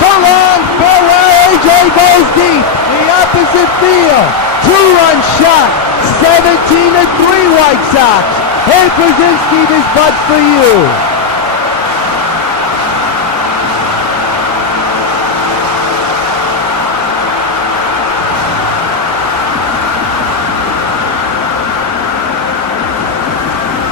So long, farewell. AJ goes deep. The opposite field. 2-run shot. 17-3 White Sox. Hank Krasinski, this bud's for you.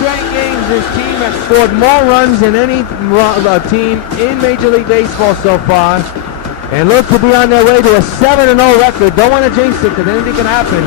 straight games, this team has scored more runs than any team in Major League Baseball so far, and look to be on their way to a 7-0 record. Don't want to jinx it because anything can happen.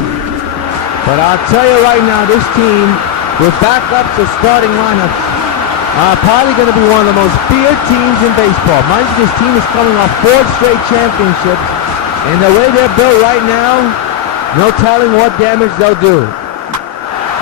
But I'll tell you right now, this team, with backups or starting lineups, are probably going to be one of the most feared teams in baseball. Mind you, this team is coming off 4 straight championships, and the way they're built right now, no telling what damage they'll do.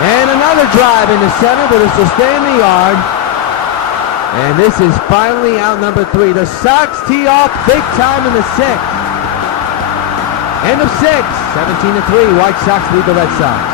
And another drive in the center, but it's to stay in the yard. And this is finally out number 3. The Sox tee off big time in the 6th. End of 6. 17-3. White Sox lead the Red Sox.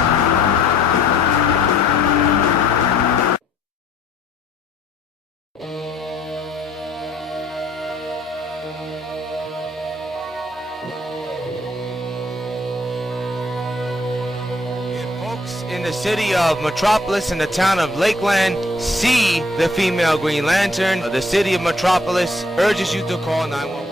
In the city of Metropolis, in the town of Lakeland, see the female Green Lantern. The city of Metropolis urges you to call 911.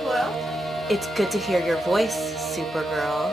Hello? It's good to hear your voice, Supergirl.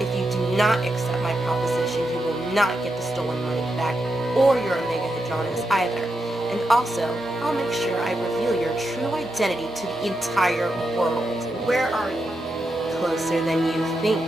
If you do not accept my proposition, you will not get the stolen money back or your Omega Hadronis either. And also, I'll make sure I reveal your true identity to the entire world. Where are you? Closer than you think.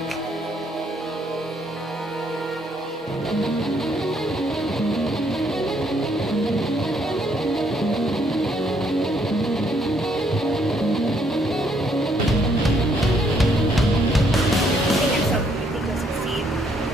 Think it's something you think you'll succeed.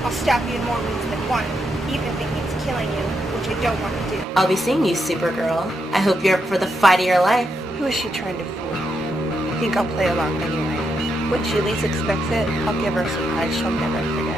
I'll stab you in more ways than one, even if it means killing you, which I don't want to do. I'll be seeing you, Supergirl. I hope you're up for the fight of your life. Who is she trying to fool? I think I'll play along anyway. When she least expects it, I'll give her a surprise she'll never forget.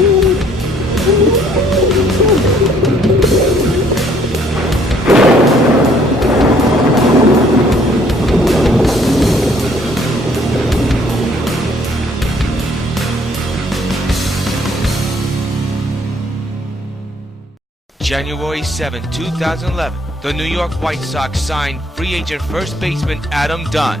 January 7, 2011, the New York White Sox signed free agent first baseman Adam Dunn.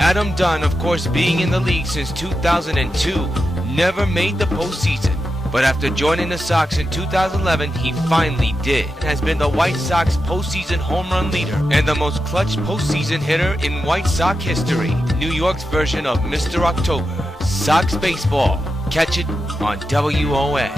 Adam Dunn, of course, being in the league since 2002, never made the postseason. But after joining the Sox in 2011, he finally did. Has been the White Sox postseason home run leader and the most clutch postseason hitter in White Sox history. New York's version of Mr. October. Sox baseball. Catch it on WON.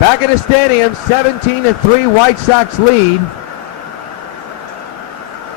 Back at the stadium, 17-3 White Sox lead.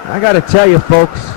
I got to tell you, folks,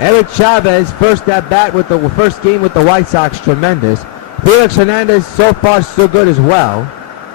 Eric Chavez, first at bat with the first game with the White Sox, tremendous. Felix Hernandez, so far so good as well.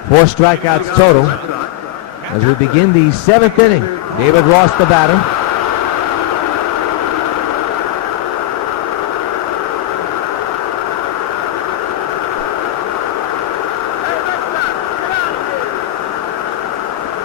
4 strikeouts total. As we begin the 7th inning, David Ross, the batter.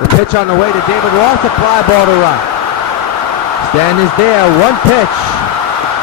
The pitch on the way to David Ross, a fly ball to right. Stan is there, 1 pitch,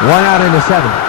1 out in the 7th.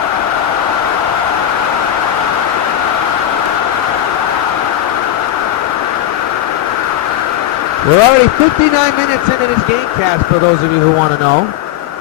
We're already 59 minutes into this game cast, for those of you who want to know.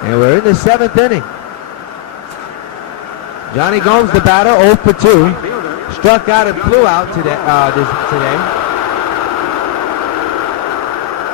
And we're in the 7th inning. Johnny Gomes, the batter, 0 for 2. Struck out and flew out today.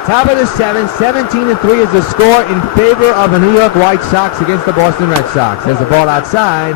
Top of the 7th, 17-3 is the score in favor of the New York White Sox against the Boston Red Sox. There's the ball outside, 1-0.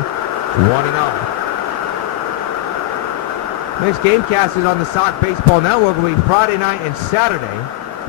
Next gamecast is on the Sox Baseball Network. Will be Friday night and Saturday.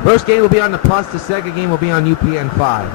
First game will be on the Plus. The second game will be on UPN 5.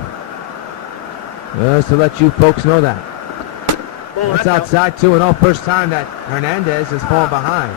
Just to let you folks know that. That's outside 2-0. First time that Hernandez has fallen behind.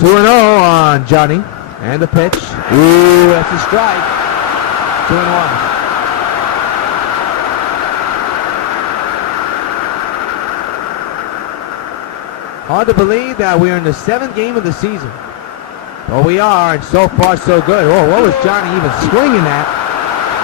2-0 on Johnny. And the pitch. Ooh, that's a strike. 2-1. Hard to believe that we're in the 7th game of the season. Well, we are, and so far so good. Oh, what was Johnny even swinging at?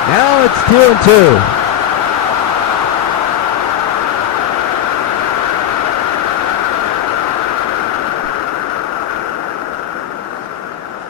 Now it's 2-2.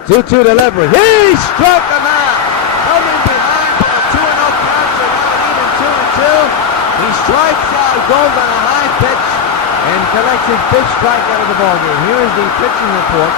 2-2 delivery. He struck him out. Coming behind for a 2-0 count, so now even 2-2. He strikes out Gold on a high pitch and collects his fifth strikeout of the ballgame. Here is the pitching report.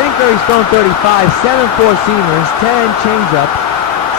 Sinker, he's thrown 35, 7 four-seamers, 10 changeups,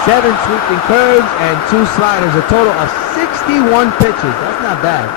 7 sweeping curves, and 2 sliders. A total of 61 pitches. That's not bad,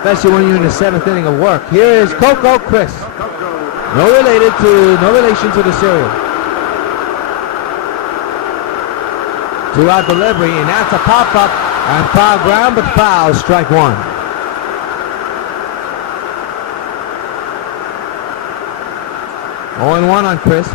especially when you're in the 7th inning of work. Here is Coco Chris. No relation to the cereal. 2-out delivery, and that's a pop-up on foul ground, but foul, strike 1. Oh, 0-1 on Crisp.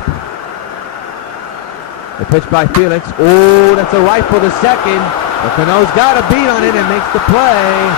The pitch by Felix. Oh, that's a rifle to second. But Cano's got a beat on it and makes the play.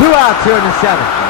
2 outs here in the 7th.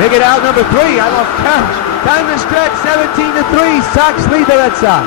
Make it out number 3. I lost count. Time to stretch. 17-3. Sox lead the Red Sox.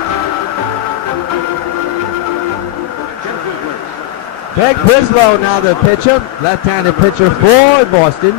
Peg Prislow now the pitcher. Left-handed pitcher for Boston.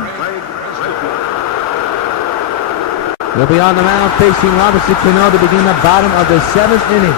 He'll be on the mound facing Robinson Cano to begin the bottom of the 7th inning.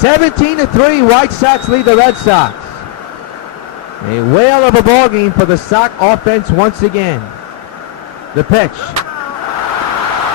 (17-3), White Sox lead the Red Sox. A whale of a ball game for the Sox offense once again. The pitch.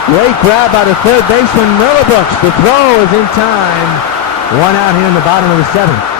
Great grab by the third baseman Miller-Brooks. The throw is in time. 1 out here in the bottom of the 7th.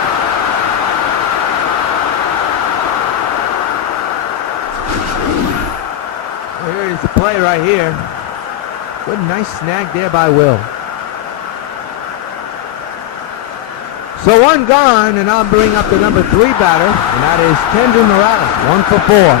Here is the play right here. What a nice snag there by Will. So 1 gone, and I'll bring up the number 3 batter, and that is Kendry Morales, 1 for 4.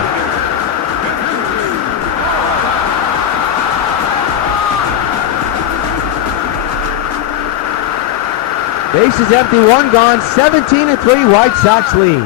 Base is empty, 1 gone, 17-3, White Sox lead.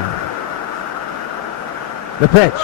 The pitch.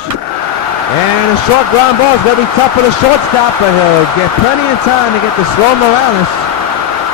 And a short ground ball is going to be tough for the shortstop, but he'll get plenty of time to get the slow Morales.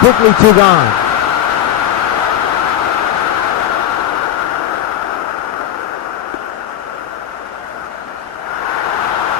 Quickly 2 gone.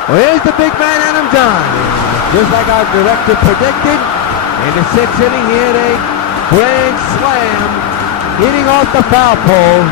Well, here's the big man Adam Dunn. Just like our director predicted, in the 6th inning he hit a grand slam, hitting off the foul pole.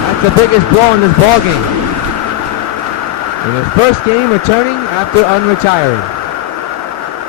That's the biggest blow in this ballgame. In his first game returning after unretiring.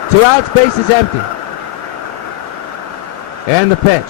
2 outs, base is empty. And the pitch.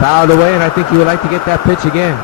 Fouled away, and I think he would like to get that pitch again.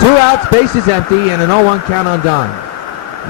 Two outs, base is empty, and an 0-1 count on Don.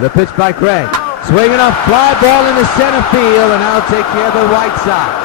The pitch by Craig. Swinging a fly ball into center field, and that'll take care of the White Sox.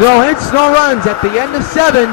No hits, no runs at the end of 7.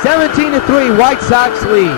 17-3, White Sox lead.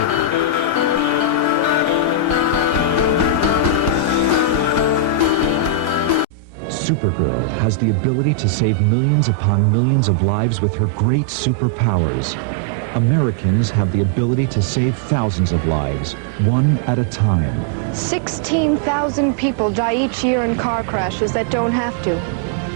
Supergirl has the ability to save millions upon millions of lives with her great superpowers. Americans have the ability to save thousands of lives, one at a time. 16,000 people die each year in car crashes that don't have to.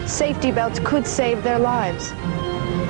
Safety belts could save their lives.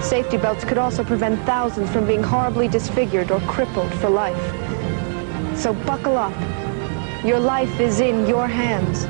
Safety belts could also prevent thousands from being horribly disfigured or crippled for life. So buckle up. Your life is in your hands.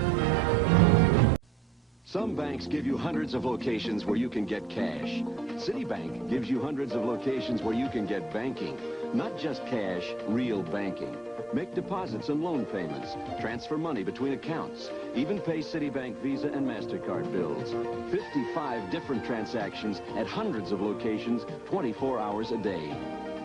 Some banks give you hundreds of locations where you can get cash. Citibank gives you hundreds of locations where you can get banking. Not just cash, real banking. Make deposits and loan payments. Transfer money between accounts. Even pay Citibank Visa and MasterCard bills. 55 different transactions at hundreds of locations, 24 hours a day.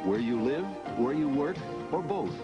Where you live, where you work, or both.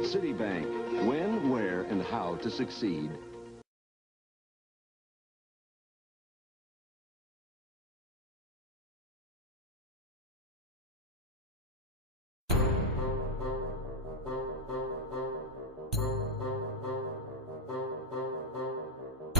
Citibank. When, where, and how to succeed.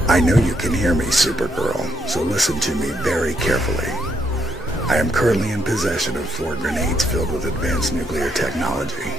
I know you can hear me, Supergirl, so listen to me very carefully. I am currently in possession of 4 grenades filled with advanced nuclear technology.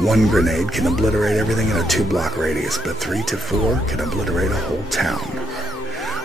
1 grenade can obliterate everything in a 2-block radius, but 3 to 4 can obliterate a whole town.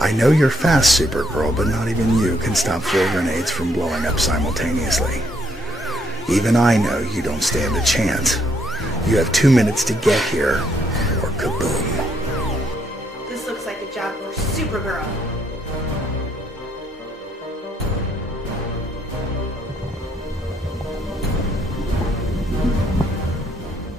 I know you're fast, Supergirl, but not even you can stop 4 grenades from blowing up simultaneously. Even I know you don't stand a chance. You have 2 minutes to get here, or kaboom. This looks like a job for Supergirl.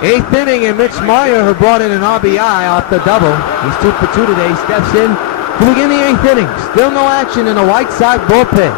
Eighth inning, and Mitch Meyer, who brought in an RBI off the double. He's 2 for 2 today. Steps in to begin the 8th inning. Still no action in the White Sox bullpen.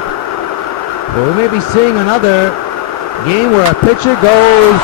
So we may be seeing another game where a pitcher goes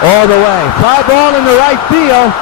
all the way. Fly ball in the right field.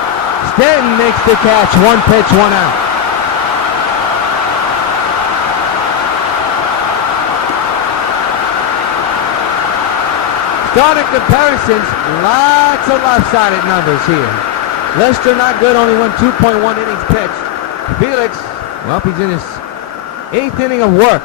Stanton makes the catch. 1 pitch, 1 out. Starting comparisons, lots of lopsided numbers here. Lester not good, only won 2.1 innings pitched. Felix, well, he's in his 8th inning of work.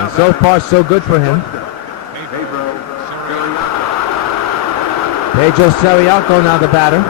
And so far, so good for him. Pedro Cerialco now the batter.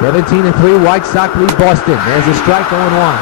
17-3, White Sox lead Boston. There's a strike, 0-1.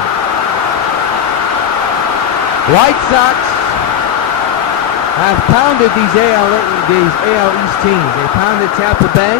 White Sox have pounded these AL East teams. They pounded Tampa Bay,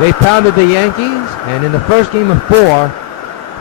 they pounded the Yankees, and in the first game of 4,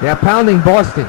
they're pounding Boston.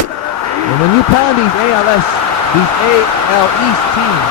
And when you pound these AL East teams,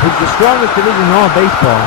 which is the strongest division in all of baseball,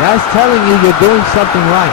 that's telling you you're doing something right.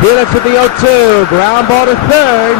Felix with the 0-2, ground ball to third.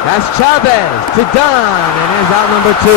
That's Chavez to Dunn, and there's out number 2.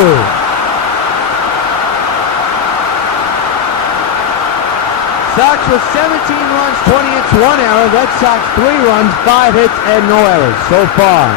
Sox with 17 runs, 20 hits, 1 error. Red Sox 3 runs, 5 hits, and no errors so far.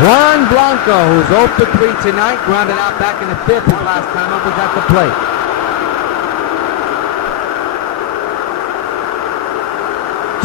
Juan Blanco, who's 0 for 3 tonight, grounded out back in the 5th. His last time up was at the plate.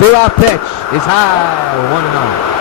Two-out pitch is high, 1-0.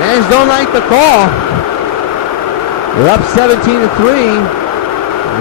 Fans don't like the call. We're up 17-3. A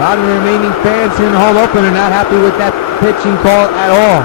lot of the remaining fans in the home opener not happy with that pitching call at all.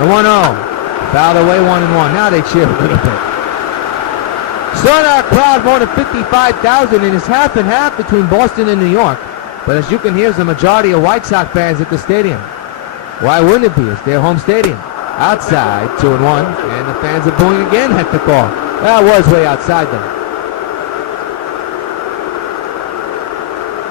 The 1-0. Fouled away, 1-1. Now they cheer a little bit. Saw our crowd more than 55,000, and it's half and half between Boston and New York. But as you can hear, there's a majority of White Sox fans at the stadium. Why wouldn't it be? It's their home stadium. Outside, 2-1, and the fans are booing again at the call. That was way outside though.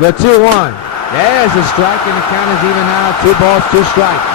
The 2-1. There's a strike, and the count is even now. 2 balls, 2 strikes.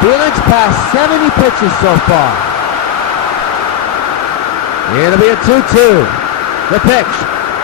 Felix passed 70 pitches so far. It'll be a 2-2. The pitch.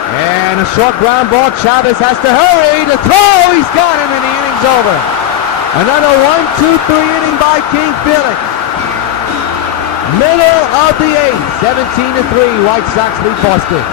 And a short ground ball. Chavez has to hurry. The throw. He's got him, and the inning's over. Another 1-2-3 inning by King Felix. Middle of the 8th. 17-3. White Sox lead Boston.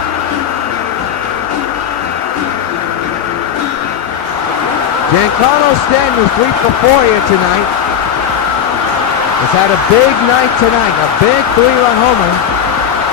Giancarlo Stanton, who's 3 for 4 here tonight, has had a big night tonight. A big 3-run homer,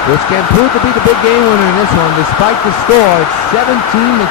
which can prove to be the big game winner in this one. Despite the score, it's 17-3.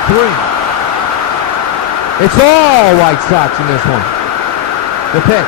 It's all White Sox in this one. The pitch.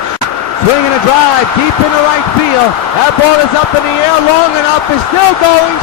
Swing and a drive deep in the right field. That ball is up in the air long enough. It's still going,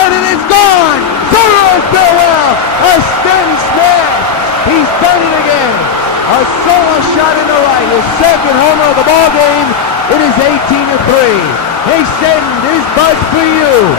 and it is gone. Solo farewell. A Stanton smash. He's done it again. A solo shot in the right. His second homer of the ball game. It is 18-3. Hey Stanton, this buzz for you.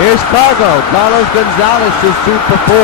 Here's Cargo. Carlos Gonzalez is 2 for 4.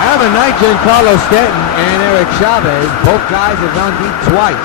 Aaron Nigel and Carlos Stanton and Eric Chavez, both guys have gone deep twice.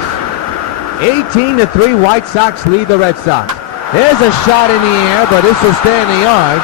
18-3, White Sox lead the Red Sox. There's a shot in the air, but this will stay in the yard.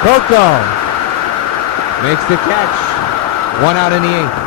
Coco makes the catch. 1 out in the 8th.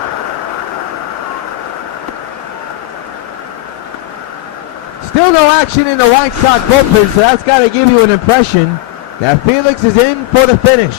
Still no action in the White Sox bullpen, so that's got to give you an impression that Felix is in for the finish.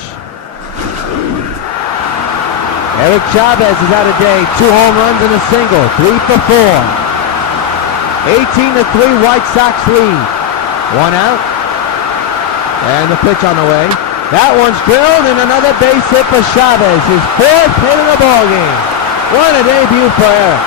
Eric Chavez has had a day, 2 home runs and a single, 3 for 4. 18-3, White Sox lead. 1 out. And the pitch on the way. That one's drilled and another base hit for Chavez. His 4th hit of the ballgame. What a debut for Eric.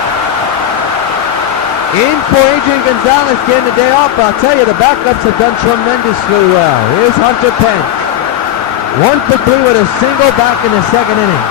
In for Adrian Gonzalez getting the day off. I'll tell you, the backups have done tremendously well. Here's Hunter Pence. 1 for 3 with a single back in the 2nd inning.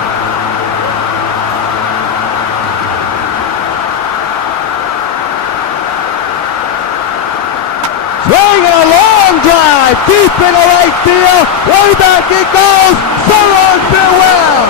Swinging a long drive, deep in the right field, way back it goes, so long, farewell.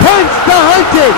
Pence to Hunted,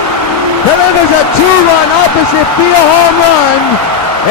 delivers a 2-run opposite field home run,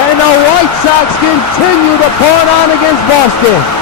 and the White Sox continue to pour it on against Boston.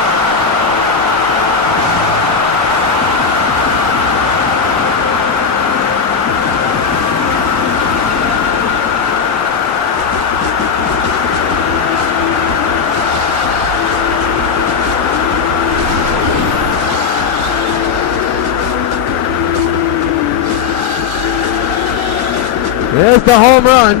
There's the home run.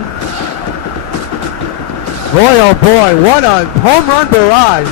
Boy, oh boy, what a home run barrage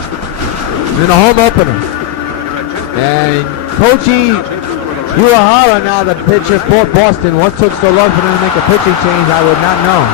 in a home opener. And Koji Uehara, now the pitcher for Boston. What took so long for them to make a pitching change, I would not know.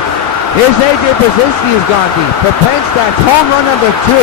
Here's A.J. Brzezinski has gone deep. For Pence, that's home run number 2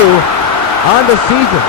on the season.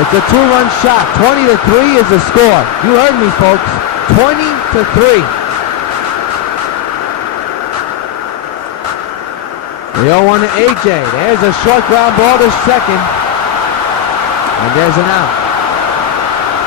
It's a 2-run shot. 20-3 is the score. You heard me, folks. 20-3. The 0-1 to AJ. There's a short ground ball to second. And there's an out.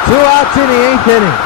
2 outs in the 8th inning.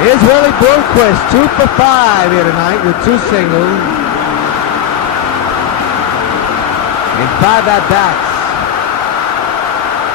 Here's Willie Bloomquist, 2 for 5 here tonight with 2 singles. And 5 at-bats.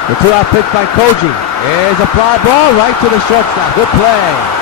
The 2-out pitch by Koji. There's a fly ball right to the shortstop. Good play.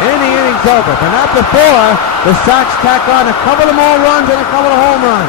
And the inning's over, but not before the Sox tack on a couple of more runs and a couple of home runs.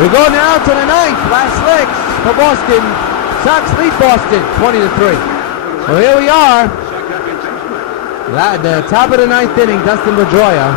We go now to the 9th, last licks for Boston. Sox lead Boston, 20-3. So here we are, at the top of the 9th inning. Dustin Pedroia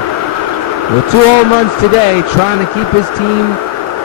with 2 home runs today, trying to keep his team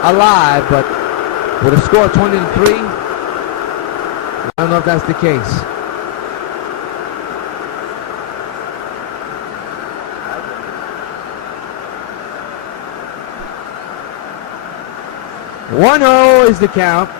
alive, but with a score of 20-3, I don't know if that's the case. One 0 is the count,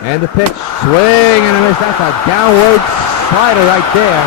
and the pitch, swing and a miss. That's a downward slider right there.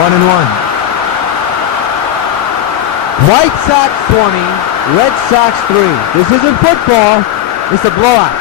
1-1. White Sox 20, Red Sox 3. This isn't football, it's a blowout.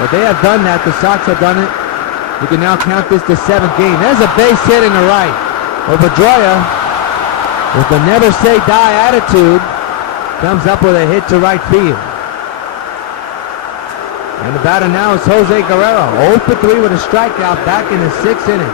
But they have done that, the Sox have done it. You can now count this the 7th game. There's a base hit in the right. Well, Pedroia, with the never say die attitude, comes up with a hit to right field. And the batter now is Jose Guerrero. 0 for 3 with a strikeout back in the 6th inning.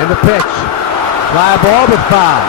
And the pitch. Fly ball with foul.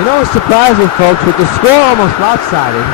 You know what's surprising, folks? With the score almost lopsided,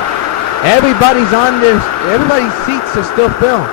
everybody's seats are still filled.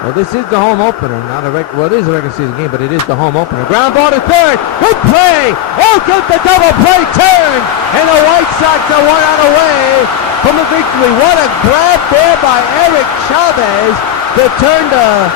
Well, this is the home opener, not a well, it is a regular season game, but it is the home opener. Ground ball to third. Good play. He'll get the double play turn. And the White Sox are 1 out away from the victory. What a grab there by Eric Chavez to turn the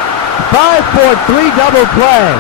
5-4-3 double play.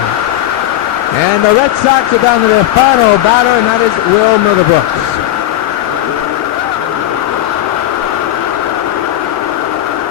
And the Red Sox are down to their final batter, and that is Will Middlebrooks.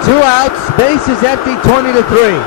Two outs, base is empty, 20-3.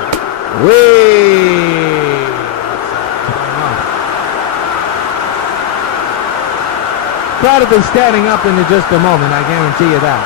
crowd will be standing up in just a moment, I guarantee you that.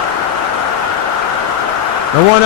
The 1-0.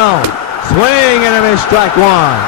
Swing and a miss, strike one.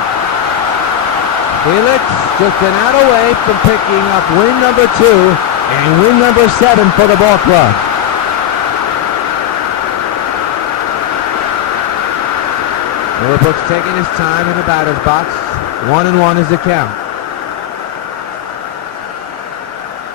Felix just an out away from picking up win number 2 and win number 7 for the ball club. Willowbrook's taking his time in the batter's box. 1-1 is the count.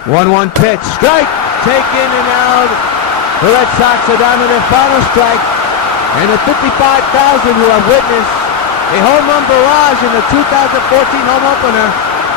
1-1 pitch, strike, taken and out. The Red Sox are down to their final strike, and the 55,000 who have witnessed a home run barrage in the 2014 home opener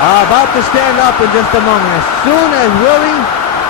are about to stand up in just a moment. As soon as Willie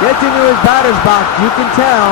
gets into his batter's box, you can tell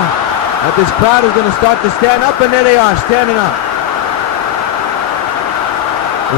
that this crowd is going to start to stand up, and there they are, standing up.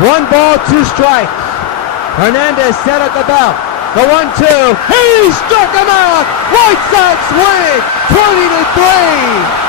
1 ball, 2 strikes. Hernandez set at the belt. The 1-2. He struck him out. White Sox win 20-3.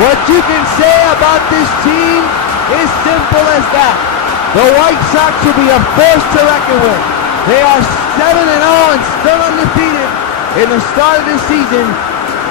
What you can say about this team is simple as that. The White Sox will be a force to reckon with. They are 7-0 and still undefeated in the start of the season,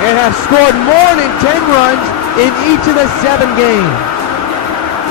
and have scored more than 10 runs in each of the 7 games.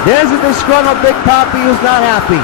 There's a disgruntled Big Papi who's not happy.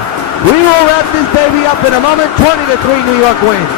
We will wrap this baby up in a moment. 20-3 New York wins.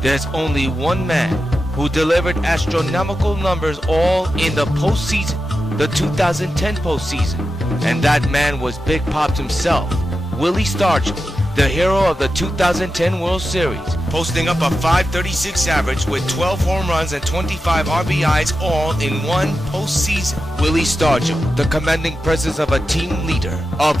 There's only one man who delivered astronomical numbers all in the postseason, the 2010 postseason. And that man was Big Pops himself, Willie Stargell, the hero of the 2010 World Series, posting up a .536 average with 12 home runs and 25 RBIs all in one postseason. Willie Stargell, the commanding presence of a team leader, of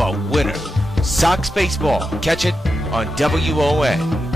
a winner. Sox baseball. Catch it on WON.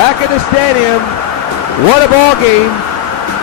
Back at the stadium, what a ball game.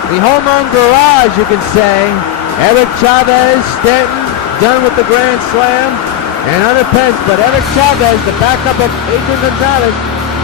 The home run garage, you can say. Eric Chavez, Stanton, done with the grand slam, and under Pence. But Eric Chavez, the backup of Adrian Gonzalez,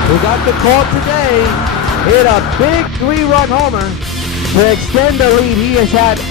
who got the call today, hit a big 3-run homer to extend the lead. He has had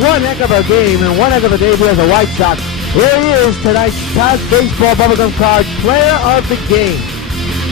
one heck of a game and one heck of a debut as a White Sox. Here he is, tonight's Sox Baseball Bubblegum Card Player of the Game.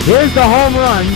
Here's the home run.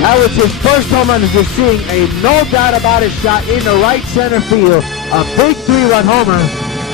That was his first home run, as you're seeing, a no doubt about it shot in the right center field. A big 3-run homer,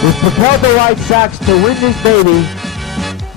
which propelled the White Sox to win this baby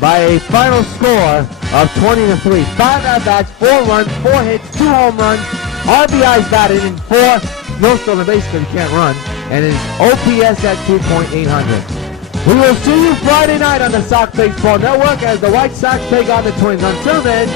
by a final score of 20-3. 5 at-bats, 4 runs, 4 hits, 2 home runs, RBIs batted in 4, no stolen base because he can't run, and his OPS at 2.800. We will see you Friday night on the Sox Baseball Network as the White Sox take on the Twins. Until then,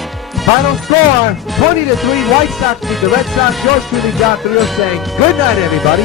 final score, 20-3, White Sox beat the Red Sox. Yours truly, John Rios, saying good night, everybody.